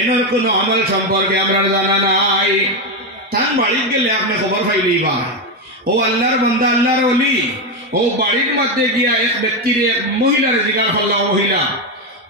এনার কোনো আমল সম্পর্কে আমরা জানা নাই, তার বাড়িতে গেলে আপনি খবর পাইলেইবা। ও আল্লাহর বান্দা আল্লাহর ওলি ও বাড়ির মধ্যে গিয়া এক ব্যক্তির এক মহিলার জিজ্ঞাসা করলা, ও মহিলা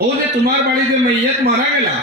ও যে তোমার বাড়িতে মাইয়াত মারা গেলা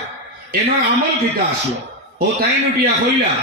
এনার আমল কিতা আসলো? ও তাই নুটিয়া কইলা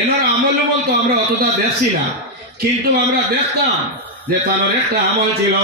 এনার আমল বলতো আমরা অতটা দেখছি না, কিন্তু আমরা দেখতাম যে তার একটা আমল ছিল,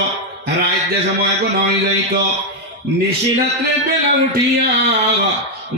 রাত যে সময় নয় যাইত নিশিরাত্রে বেলা উঠিয়া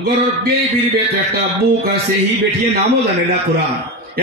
গর্বে বিরবেত একটা বুক আছে, হি বেঠিয়ে নামও জানে না কোরআন,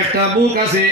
একটা বুক আছে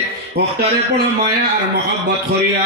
অক্টারে পড়া মায়া আর মহব্বত করিয়া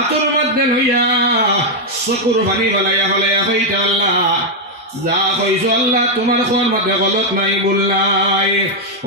আতর মধ্যে লইয়া চকুর পানি বলাইয়া হলাইয়া হইতে আল্লাহ যা কইছো আল্লাহ তোমার কোন মধ্যে গলত নাই বললাই।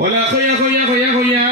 ওলা কইয়া কইয়া কইয়া কইয়া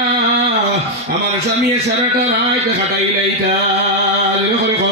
আমার স্বামী সারাটা রাত খাটাইলাইতা।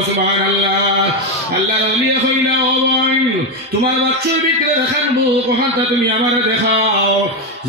সুবহানাল্লাহ। আল্লাহ ওলিয়া কইলা ও বোন তোমার বাচ্চার ভিতরে দেখান বুক, ওখানটা তুমি আমারে দেখাও।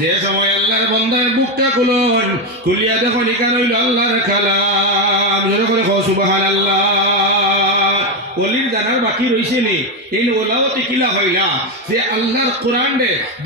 যে সময় আল্লাহর বান্দার বুকটা খুলিয়া দেখো নিকান হইল আল্লাহর কালাম। জোরে করে কও সুবহানাল্লাহ। ওলির জানার বাকি রইছে নি? এই ওলাও তিকিলা হইলা যে আল্লাহর কোরআন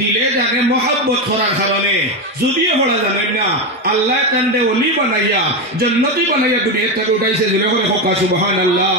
দিলে জানে মহব্বত করার কারণে, যদিও পড়া জানেন না আল্লাহ তান্ডে ওলি বানাইয়া জান্নাতি বানাইয়া দুনিয়া থেকে উঠাইছে। জোরে করে কও সুবহানাল্লাহ।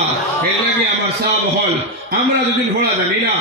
এর লাগে আমার সাহাব হল আমরা যদি পড়া জানি না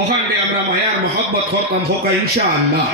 ওখানে আমরা মায়ার মহব্বত করতাম হোক ইনশাআল্লাহ।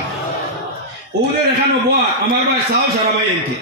ওদের এখানে বয়া আমার ভাই সাহস সারা ভাই এনকে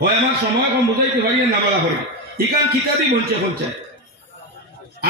হয় আমার সময় কম বুঝাইতে পারি না বলা করি ইকান কিতাবই বঞ্চে পঞ্চায়েত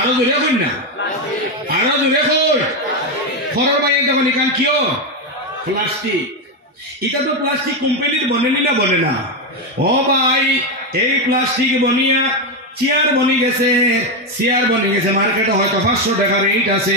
আরো দূরে কই না, আরো দূরে কই খরর ভাই তখন ইকান কিয় প্লাস্টিক। এটা তো প্লাস্টিক কোম্পানির বনেনি না বনে না? ও ভাই এই প্লাস্টিক বনিয়া চেয়ার বনি গেছে, চেয়ার বনি গেছে মার্কেটে হয়তো 500 টাকার রেট আছে,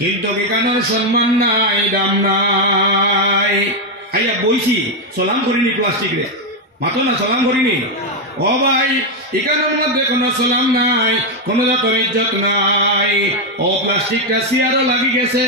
কিন্তু এখানোর সম্মান নাই, দাম নাই। আইয়া বইছি সালাম করিনি প্লাস্টিক রে, মাতো না সালাম করিনি। ও ভাই, এখানের মধ্যে কোনো সালাম নাই, কোনো জাতের ইজ্জত নাই। ও প্লাস্টিকটা চেয়ারও লাগি গেছে,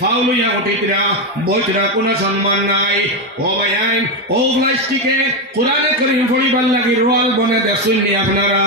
ফাউলইয়া উঠিতরা বইতরা কোনো সম্মান নাই। ও ভাই আইন ও প্লাস্টিকে কোরআনে করিম পড়িবার লাগি রোয়াল বনে দেখুন নি আপনারা,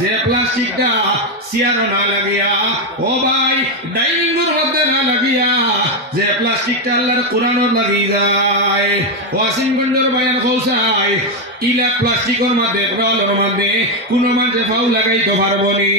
যে প্লাস্টিকটা চেয়ারও না লাগিয়া, ও ভাই ডাইনিংয়ের মধ্যে না লাগিয়া, যে প্লাস্টিকটা আল্লাহর কোরআনের লাগি যায়। ওয়াসিমগঞ্জের বায়ান খৌসাই ইলা প্লাস্টিকের মধ্যে রোয়ালের মধ্যে কোনো মানুষে ফাউ লাগাইতে পারবনি,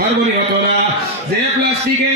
পারবনি হতো না। যে প্লাস্টিকে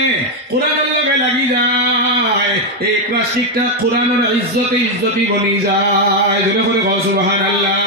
কোরআনের লগে লাগি যায়, এই প্লাস্টিকটা কোরআনের ইজ্জতে ইজ্জতি বনি যায়। ধরে করে কও সুবহানাল্লাহ।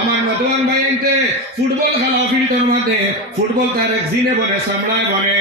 আমার নতুন ভাইতে ফুটবল খেলা ফিল্ডের মধ্যে ফুটবল তার এক জিনে বনে, চামড়ায় বনে,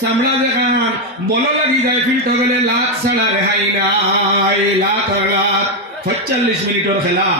চামড়া দেখান বল লাগি যায় ফিল্ড গেলে লাত ছাড়া রেহাই নাই। লাত আর লাত 45 মিনিটের খেলা,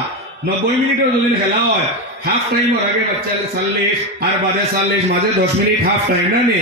90 মিনিটের যদি খেলা হয়, হাফ টাইমের আগে 40 আর বাদে 40, মাঝে 10 মিনিট হাফ টাইম না নে।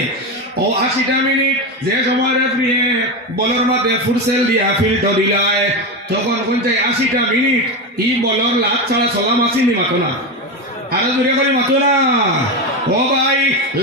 ও 80টা মিনিট যে সময় রেফারি বলের মধ্যে ফুটসেল দিয়া ফিল্ড দিলায়, তখন কোন চাই 80টা মিনিট ই বলর লাত ছাড়া চলা মাসিনি মাতো না, আরো জোরে করে মাতো না। ও ভাই,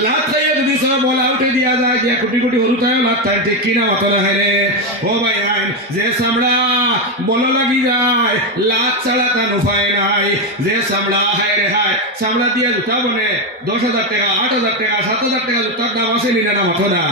লাত খাইয়া যদি সব বল আউটে দিয়া যায়, যে কোটি কোটি হরু তাই লাত তাই ঠিক কিনা মাতো না হেরে। ও ভাই আইন যে চামড়া বল লাগি যায়, লাত ছাড়া তার উপায় নাই। যে চামড়া হায় রে হায়, চামড়া দিয়া জুতা বনে 10,000 টাকা, 8,000 টাকা, 7,000 টাকা জুতার দাম আছে নিনা না মাতো না।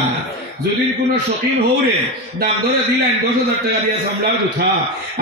যদি কোনো শকিন হৌরে দাম ধরে দিলেন 10,000 টাকা দিয়া চামড়ার জুতা,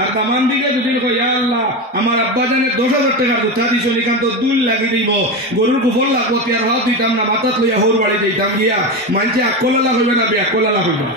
আর দামান দিলে যদি ইয়া আল্লাহ আমার আব্বা জানে 10,000 টাকার জুতা দিছ, নিকান তো দুল লাগি দিব, গরুর গোবর লাগবো, তিয়ার হাত দিতাম না, মাথাত লইয়া হৌর বাড়ি যাইতাম গিয়া। মানছে আকলালা হইবে না বেআকলালা হইবা,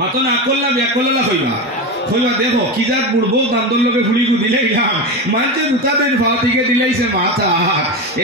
মাতো না আকল্লা বেআকলালা হইবা। হইবা দেখো কি যাক বুড়বো দান্দর লোকে ঘুড়ি গু দিলাইলাম, মানছে জুতা দেন ভাও থেকে দিলাইছে মাথা।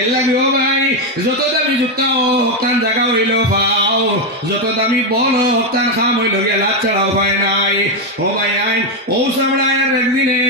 এর লাগে ও ভাই, যত দামি জুতা হোক তার জায়গা হইল পাও, যত দামি বল হোক তার খাম হইল গেলা ছাড়াও পায় নাই। ও ভাই আইন ও চামড়ায় একদিনে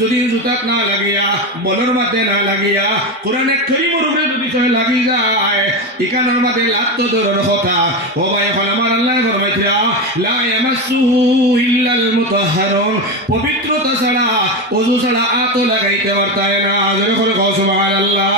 যদি জুতাত না লাগিয়া, বলের মাঝে না লাগিয়া, কোরআনে করিমের উপরে যদি চলে লাগি যায়, ইকানের মাঝে লাত তো দূরের কথা। ও ভাই এখন আমার আল্লাহ ফরমাইছিলা লা ইয়ামাসসুহু ইল্লাল মুতাহহারুন, পবিত্রতা ছাড়া ওযু ছাড়া আতো লাগাইতে পারতায় না। জোরে করে কও সুবহানাল্লাহ।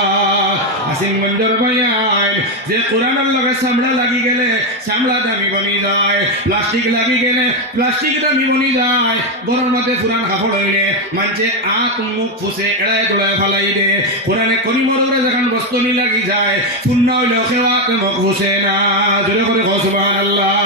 আসিমগঞ্জের বায়ান যে কোরআনের লগে চামড়া লাগি গেলে চামড়া দামি বনি যায়, প্লাস্টিক লাগি গেলে প্লাস্টিক দামি বনি যায়। গরম মধ্যে পুরান কাপড় হইলে মানছে আত মুখ ফুসে এড়ায় দোড়ায় ফালাই দে। কোরআনে করিমের উপরে যখন বস্তু নি লাগি যায়, পুণ্য হইলেও খেওয়াতে মুখ ফুসে না। জোরে করে কও সুবহানাল্লাহ।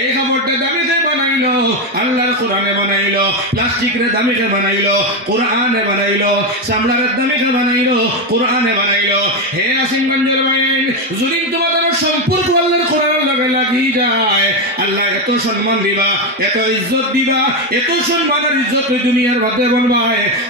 এই কাপড়টা দামি কে বানাইলো? আল্লাহর কোরআনে বানাইলো। প্লাস্টিক রে দামি কে বানাইলো? কোরআনে বানাইলো। চামড়ার দামি কে বানাইলো? কোরআনে বানাইলো। হে আসিমগঞ্জের বাইন, যদি তোমাদের সম্পর্ক আল্লাহর কোরআনের লগে লাগি যায়, আল্লাহ এত সম্মান দিবা, এত ইজ্জত দিবা, এত সম্মান আর ইজ্জত ওই দুনিয়ার মধ্যে বলবা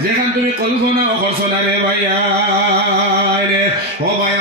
যেখান তুমি কল্পনাও করছো না রে ভাইয়া রে। ও ভাই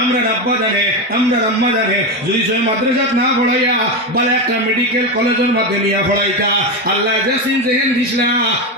আমরা আব্বা জানে, আমরা আম্মা জানে, যদি সে মাদ্রাসাত না পড়াইয়া বালা একটা মেডিকেল কলেজের মধ্যে নিয়ে পড়াইতা, আল্লাহ জেসিন জেহেন দিসলা,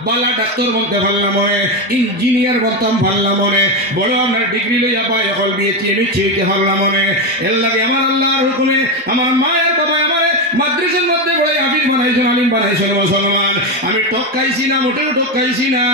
বালা ডাক্তার বলতে পারলাম মনে, ইঞ্জিনিয়ার বলতাম পারলাম মনে, বড় আপনার ডিগ্রি লইয়া পাই এখন বিয়েছি আমি ছিঁড়তে পারলাম মনে। এর লাগে আমার আল্লাহর হুকুমে আমার মায়ের বাবা আমার মাদ্রাসার মধ্যে বড় হাফিজ বানাইছেন, আলিম বানাইছেন মুসলমান। আমি ঠকাইছি না, মোটেও ঠকাইছি না।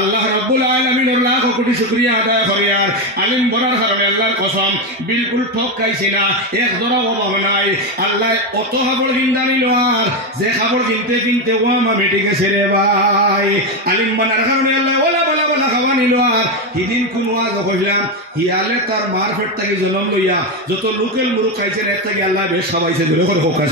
আল্লাহ রাব্বুল আলামিনের লাখ কোটি শুকরিয়া আদায় করি। আর আলিম বলার কারণে আল্লাহর কসম বিলকুল ঠকাইছি না, এক জোড়া অভাব নাই। আল্লাহ অত খাবার কিনতে নিল, আর যে খাবার কিনতে কিনতে ও আমা মেটে গেছে রে ভাই। আলিম বানার কারণে আল্লাহ ওলা বলা বলা খাওয়া নিল। আর সেদিন কোন ওয়াজ কইলাম, হিয়ালে তার মার পেট থেকে জন্ম লইয়া যত লোকেল মুরুখ খাইছেন এর থেকে আল্লাহ বেশ খাওয়াইছে। ধরে করে হোক আছে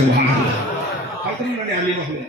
সুবহানাল্লাহ। আলিম হলে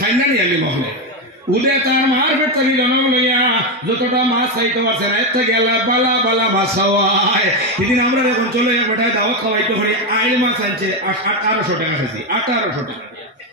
খাইনানি আলিম হলে উদে তার মার পেট থেকে জন্ম লইয়া যতটা মাছ চাইতে পারছে না এর থেকে আল্লাহ বালা বালা মাছ খাওয়ায়। সেদিন আমরা এখন চলে বেটায় দাওয়াত খাওয়াইতে করি, আইল মাছ আনছে 1800 টাকা খাইছি, 1800 টাকা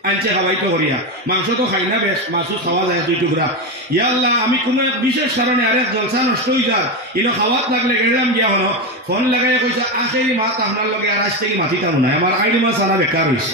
আনছে খাওয়াইতে করিয়া। মাংস তো খাই না, বেশ মাছও খাওয়া যায় 2 টুকরা। ইয়া আল্লাহ, আমি কোনো এক বিশেষ কারণে আরেক জলসা নষ্ট হয়ে যার ইনো খাওয়াত লাগলে গেলাম গিয়া হলো ফোন লাগাই কইছে আখেরি মাছ আপনার লগে আর আজ থেকে মাতিতাম না, আমার আইল মাছ আনা বেকার হয়েছে,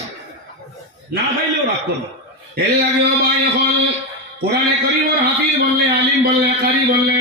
না খাইলেও রাগ করবো। এর লাগেও ভাই এখন কোরআনে কারীমের হাফিজ বললে, আলিম বললে, কারি বললে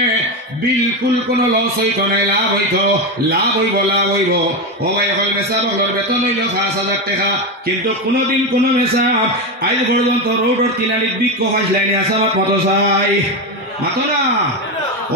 বিলকুল কোনো লস হইতো না, লাভ হইতো, লাভ হইব। ও ভাই হল মেসাব হলর বেতন হইল 5,000 টাকা, কিন্তু কোনোদিন কোনো মেসাব আজ পর্যন্ত রোডর তিনালির বিক্ষ হাসলাইনি আসামাত মতো চাই মাতো না।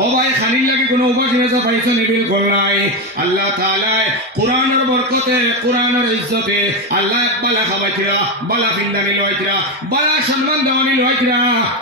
ও ভাই খানির লাগে কোনো উপাসী মেসা পাইছো নিবিল করলাই। আল্লাহ তাআলায় কোরআনের বরকতে, কোরআনের ইজ্জতে আল্লাহ বালা খাবাইতিরা, বালা ফিন্দানি লইতিরা, বালা সম্মান দেওয়ানি লইতিরা।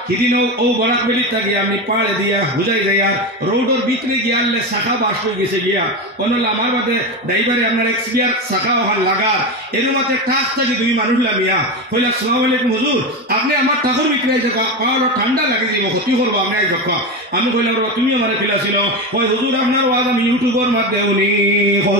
সেদিন ও বরাক বেলি থাকি আমি পাড়ে দিয়া বুঝাই যাইয়া রোডর ভিতরে গিয়া আনলে শাখা বাস হয়ে গেছে গিয়া অনল আমার বাদে ড্রাইভারে আপনার এক্সপিয়ার শাখা ওখান লাগার এর মধ্যে টাক থাকি 2 মানুষ লামিয়া কইলা আসসালামু আলাইকুম হুজুর, আপনি আমার ঠাকুর বিক্রি দেখা পাওয়ার ঠান্ডা লাগে দিব ক্ষতি করবো আপনি এই দেখা। আমি কইলাম তুমি আমার ফেলাছিল, ওই হুজুর আপনার ওয়াজ আমি ইউটিউবের মাধ্যমে উনি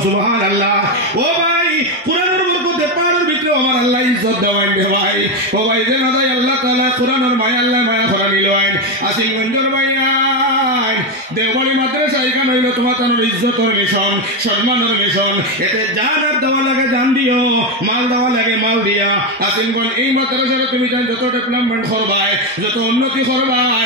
সুবহানাল্লাহ। ও ভাই কোরআনের বরকতে পাড়ের ভিতরে আমার আল্লাহ ইজ্জত দেওয়াই দে ভাই। ও ভাই যে না আল্লাহ তাআলা কোরআনের মায়া আল্লাহ মায়া করা নিলয়েন। আসিলগঞ্জের ভাইয়াই দেওবাড়ি মাদ্রাসা এখানে হইল তোমার তানোর ইজ্জতের মিশন, সম্মানের মিশন। এতে জান দেওয়া লাগে জান দিও, মাল দেওয়া লাগে মাল দিয়া। আসিলগঞ্জ এই মাদ্রাসারে তুমি জান যত ডেভেলপমেন্ট করবাই, যত উন্নতি করবাই,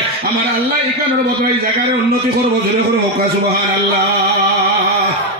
আমার আল্লাহ এখানের বদলাই জায়গায় উন্নতি করবো। জোরে করে হোক সুবহানাল্লাহ।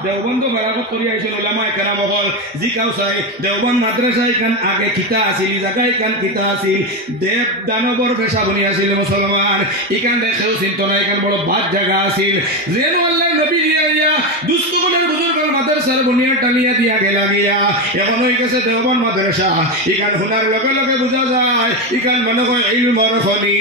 দেওবন্দ বারাগত করি আইছিল ওলামায়ে কেরাম হল জিকাও চাই দেওবন্দ মাদ্রাসা এখান আগে কিতা আছিল, জায়গা এখান কিতা আছিল, দেব দানবর পেশা বনি আছিল মুসলমান। এখান দেখেও চিন্ত না, এখান বড় বাদ জায়গা আছিল। যেন আল্লাহ নবী দিয়া দুস্থগণের বুজুর্গের মাদ্রাসার বুনিয়াদ টানিয়া দিয়া গেলা গিয়া এখন হয়ে গেছে দেওবন্দ মাদ্রাসা। এখান শোনার লগে লগে বোঝা যায় এখান মনে হয় ইলমর খনি।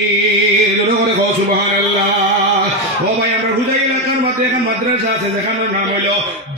জোরে করে কও সুবহানাল্লাহ। ও ভাই আমরা বুঝাই এলাকার মধ্যে এখন মাদ্রাসা আছে যেখানের নাম হইল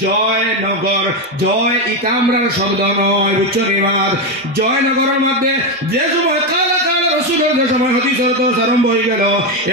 জয়নগর। জয় ইটা আমরার শব্দ নয়, বুঝছো নিমাদ। জয়নগরের মধ্যে যে সময় কালা কালা রসুলের যে সময় হাদিসের দোষ আরম্ভ হয়ে গেল,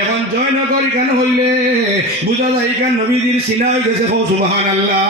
এখন জয়নগর এখান হইলে বুঝা যায় এখান নবীজির সিনা হয়ে গেছে। সুবহানাল্লাহ।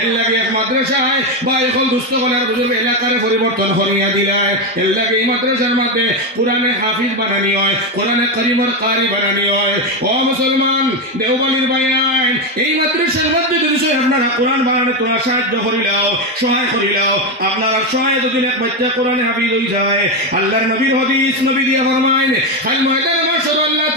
এর লাগে এক মাদ্রাসায় বা এখন দুস্থ কলার বুজুর্গ এলাকারে পরিবর্তন করিয়া দিলায়। এর লাগে এই মাদ্রাসার মধ্যে কোরআনে হাফিজ বানানি হয়, কোরআনে কারিমের কারি বানানি হয়। ও মুসলমান দেওবালির ভাইয়াই এই মাদ্রাসার মধ্যে যদি আপনারা কোরআন বানানে তোমরা সাহায্য করিলাও, সহায় করিলাও, আপনারা সহায় যদি এক বাচ্চা কোরআনে হাফিজ হয়ে যায়, আল্লাহর নবীর হাদিস নবী দিয়া ফরমাইন খাল ময়দানে মাশাআল্লাহ আল্লাহ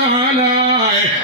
তাআলা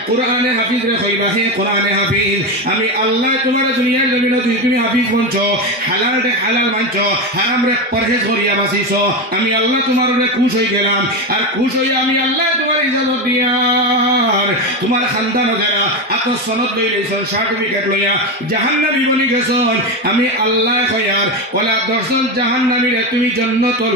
কোরআনে হাফিজ রে কইবা হে কোরআনে হাফিজ আমি আল্লাহ তোমার দুনিয়ার জমিনে তুমি হাফিজ বনছো, হালাল রে হালাল মানছো, হারাম রে পরহেজ করিয়া বাঁচিছো, আমি আল্লাহ তোমার উপরে খুশ হয়ে গেলাম। আর খুশ হয়ে আমি আল্লাহ তোমার ইজাজত দিয়ার তোমার খানদান যারা এত সনদ লইলেছ, সার্টিফিকেট লইয়া জাহান্নামী বনি গেছন, আমি আল্লাহ কয়ার ওলা 10 জন জাহান্নামীরে তুমি জান্নাত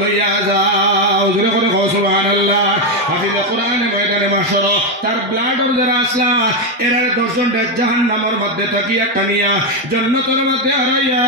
লইয়া যাও। জোরে করে কও সুবহানাল্লাহ। হাফিজ কোরআনে ময়দানে মাশর তার ব্লাডর যারা আসলা এরা 10 জন জাহান্নামের মধ্যে তাকিয়া টানিয়া জান্নাতের মধ্যে হারাইয়া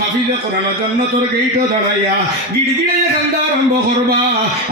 হাফিজ কোরআন জান্নাতের গেইটে দাঁড়াইয়া গিড়গিড়ে খান্দা আরম্ভ করবা।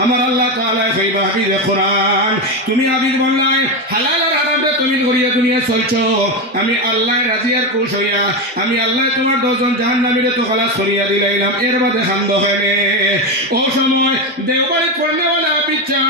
আমার আল্লাহ তাআলা কইবা হাফিজ কোরআন তুমি হাফিজ বললাই হালাল আর হারাম রে তুমি করিয়া দুনিয়া চলছো, আমি আল্লাহ রাজি আর খুশ হইয়া আমি আল্লাহ তোমার 10 জন জাহান্নামীরে তো খালাস করিয়া দিলাইলাম। এর বাদে খান্দ হয়নে ও সময় দেওবাড়ি পড়নেওয়ালা পিচ্ছা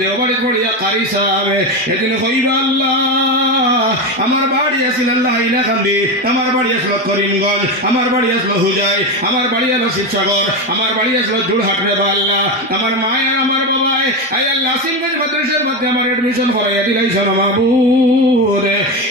দেওবাড়ি পড়িয়া কারি সাহেব এদিন কইবা আল্লাহ আমার বাড়ি আসিল আল্লাহ ইলা কান্দি, আমার বাড়ি আসলো করিমগঞ্জ, আমার বাড়ি আসলো হুজাই, আমার বাড়ি আসলো শিবসাগর, আমার বাড়ি আসলো জোড়হাট রে আল্লাহ আমার মায় আর আমার বাবাই আই আল্লাহ আসিমগঞ্জ মাদ্রাসার মধ্যে আমার এডমিশন করাইয়া দিলাইছেন মাহবুব।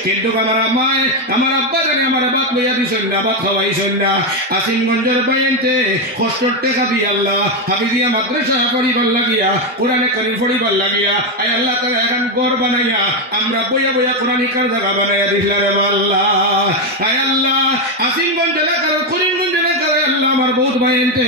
কিন্তু আমার মায় আমার আব্বা জানে আমার বাত লইয়া দিছেন না, বাত খাওয়াইছেন না। আসিমগঞ্জের বাইনতে কষ্টর টাকা দিয়ে আল্লাহ হাফিজিয়া মাদ্রাসা পড়িবার লাগিয়া কোরআনে কারীম পড়িবার লাগিয়া আই আল্লাহ তাআলা এখন ঘর বানাইয়া আমরা বইয়া বইয়া কোরআনিকার জায়গা বানাইয়া দিলা রে আল্লাহ। আই আল্লাহ আসিমগঞ্জ এলাকার করিমগঞ্জ এলাকার আল্লাহ আমার বহুত বাইনতে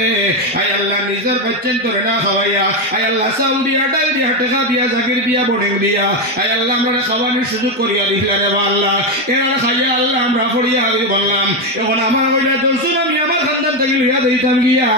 আই আল্লাহ নিজের বাচ্চেন করে না খাওয়াইয়া আই আল্লাহ চাউল দিয়া ডাল দিয়া টাকা দিয়া জাগির দিয়া বোর্ডিং দিয়া আই আল্লাহ আমরা খাওয়ানোর সুযোগ করিয়া দিলা রে আল্লাহ। এরা খাইয়া আল্লাহ আমরা পড়িয়া বললাম এখন আমার ওইটা দর্শন আমি আমার খানদান থেকে লইয়া দিতাম গিয়া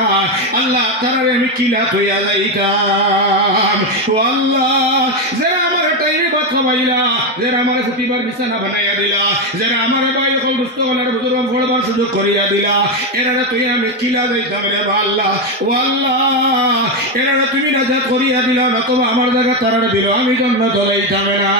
আল্লাহ তারারে আমি কিনা থইয়া যাইতাম। ও আল্লাহ যারা আমার টাইমে বাদ খাওয়াইলা, যারা আমার প্রতিবার বিছানা বানাইয়া দিলা, যারা আমার ভাই সকল দুস্থ হলার বুজুর্গ পড়বার সুযোগ করিয়া দিলা, এরা তুই আমি কিলা যাইতাম রে আল্লাহ। ও আল্লাহ, এরা তুমি নাজাত করিয়া দিলা, নতুবা আমার জায়গা তারা দিল, আমি জান্নাত যাইতাম না।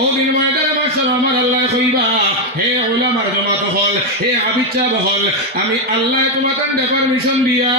ও দিন ময়দানে মাশাআল্লাহ আমার আল্লাহ কইবা, হে উলামার জমাত হল, হে আবিচ্ছা বহল, আমি আল্লাহ তোমাদের পারমিশন দিয়া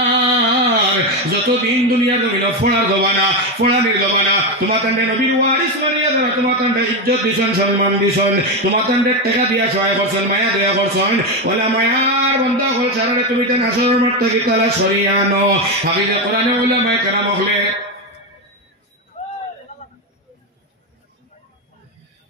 যতদিন দুনিয়ার জমিন ফোড়ার জমানা, ফোড়ানির জমানা, তোমাদের নবীর ওয়ারিস মানিয়া যারা তোমাদের ইজ্জত দিছেন, সম্মান দিছেন, তোমাদের টাকা দিয়া সহায় করছেন, মায়া দয়া করছেন, ওলা মায়ার বন্ধা হল সারারে তুমি তো নাসরের মাঠ থেকে তালা সরিয়ে আনো। হাফিজে কোরআনে উলামায়ে কেরাম হলে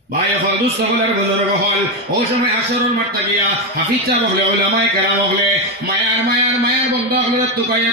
ভাই হল দুস্থ হলের বুজুর্গ হল, ও সময় আসরের মাঠটা গিয়া হাফিজ সাহেব হলে উলামায়ে কেরাম হলে মায়ার মায়ার মায়ার বন্ধা হলে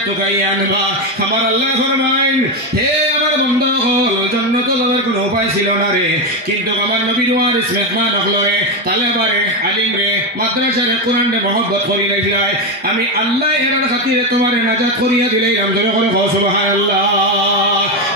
তুকাইয়া আনবা। আমার আল্লাহ ফরমাইন, হে আমার বন্ধা হল, জান্নাত যাওয়ার কোনো উপায় ছিল না রে, কিন্তু আমার নবীর ওয়ারিস মেহমান হল রে, তালেবারে আলিম রে, মাদ্রাসারে কোরআন রে মহব্বত করি রাখলাই, আমি আল্লাহ এর খাতিরে তোমারে নাজাত করিয়া দিলাম। জোরে করে কও সুবহানাল্লাহ,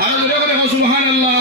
আর জোরে করে কও সুবহানাল্লাহ।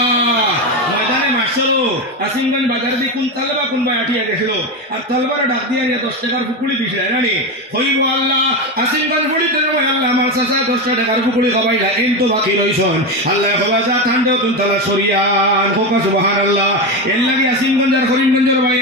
আসিমগঞ্জ বাজার দিয়ে কোন তালবা কোন ভাই আটিয়া গেছিল, আর তালবার ডাক দিয়া 10 টাকার পুকুরি দিছিল রানি হইব আল্লাহ। আসিমগঞ্জ পড়িতে যাবো আল্লাহ, আমার চাচা 10 টাকার পুকুরি খাবাইলা, এন তো বাকি রইছন, আল্লাহ খবা যা ঠান্ডাও তুন তালা সরিয়ান, হোকা সুবহানাল্লাহ। এর লাগি আসিমগঞ্জ আর করিমগঞ্জের ভাই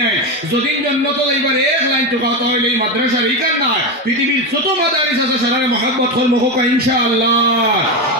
যদি জন্নত এইবার এক লাইন টুকা তাহলে এই মাদ্রাসার এই কার না পৃথিবীর যত মাদারিস আছে সারারে মহব্বত করব হোকা ইনশাআল্লাহ।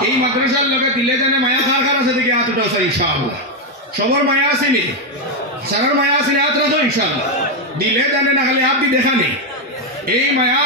এই মাদ্রাসার লগে দিলে জানে মায়া খার খার আছে দিকে আতুটা আছে ইনশাআল্লাহ। সবার মায়া আসেনি, সারার মায়া আসেনি, আত্রা তো ইনশাআল্লাহ দিলে জানে না, খালি আপনি দেখানি এই মায়া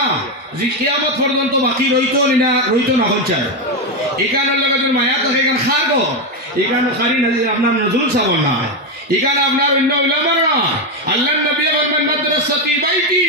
যে কিয়ামত পর্যন্ত বাকি রইতো না হচ্ছে। এখানের লগে যদি মায়া থাকে এখানে খার গো, এখানে খারি না যে আপনার নজরুল সাবন না, এখানে আপনার অন্য উলামার না। আল্লাহ নবী বলেন মাদ্রাসাতি বাইতি,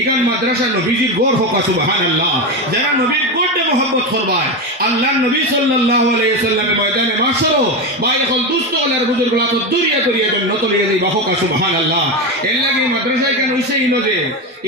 এখানে মাদ্রাসা নবীজির গোর হোক সুবহানাল্লাহ। যারা নবীর গোরতে মহব্বত করবায়, আল্লাহ নবী সাল্লাল্লাহু আলাইহি ওয়াসাল্লামের ময়দানে মাশরো ভাই হল দুস্থ হলার বুজুর্গলা তো দূরিয়া করিয়া জন্নত লিয়ে যাই হোক সুবহানাল্লাহ। এর লাগি মাদ্রাসা এখানে হইছে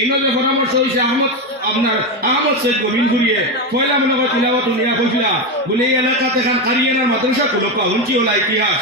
ইনোজে পরামর্শ হইছে আহমদ সৈয়দ গোবিন ঘুরিয়ে পয়লা মনে করে তিলাওয়াত নিয়া কইছিলা বলে এই এলাকাতে খান কারিয়ানার মাদ্রাসা গুলো হুঞ্চি হলা ইতিহাস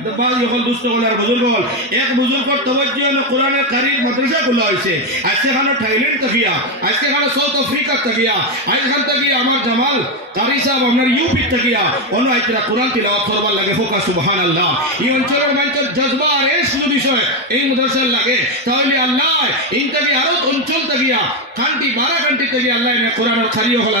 বাল যখন দুস্থ হলার বুজুর্গ হল, এক বুজুর্গর তওয়াজ্জুহ হলো কোরআনের কারির মাদ্রাসা গুলো হইছে। আজকে খানো থাইল্যান্ড তাকিয়া, আজকে খানো সাউথ আফ্রিকা তাকিয়া, আজখান তাকিয়া আমার জামাল কারি সাহেব আপনার ইউপি তাকিয়া অন্য আইতরা কোরআন তিলাওয়াত করবার লাগে হোক সুবহানাল্লাহ। এই অঞ্চলের মানুষের জজবা আর এর শুধু বিষয় এই মাদ্রাসার লাগে, তাহলে আল্লাহ ইনতাকে আরো অঞ্চল তাকিয়া কান্টি 12 কান্টি থেকে আল্লাহ কোরআনের খারিও হলা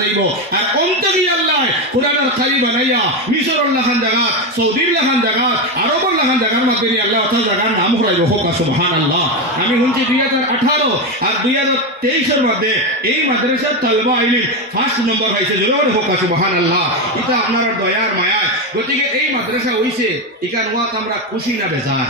যাইব, আর অন্তকি আল্লাহ কোরআনের খারি বানাইয়া মিশরের লাখান জায়গা, সৌদির লাখান জায়গা, আরবের লাখান জায়গার মাধ্যমে আল্লাহ অর্থাৎ জায়গার নাম হরাইব হোক সুবহানাল্লাহ। আমি শুনছি 2018 আর 2023 মধ্যে এই মাদ্রাসার তালবা আইলিম ফার্স্ট নম্বর পাইছে, জোরে হোক সুবহানাল্লাহ। এটা আপনার দয়ার মায়া। গতিকে এই মাদ্রাসা হইছে এখান ওয়াত আমরা খুশি না বেজার,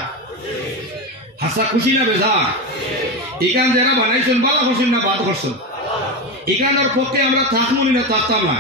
হাসা খুশি না বেজার। এখান যারা বানাইছেন ভালো করছেন না বাদ করছেন, এখানের পক্ষে আমরা থাকবো না থাকতাম না।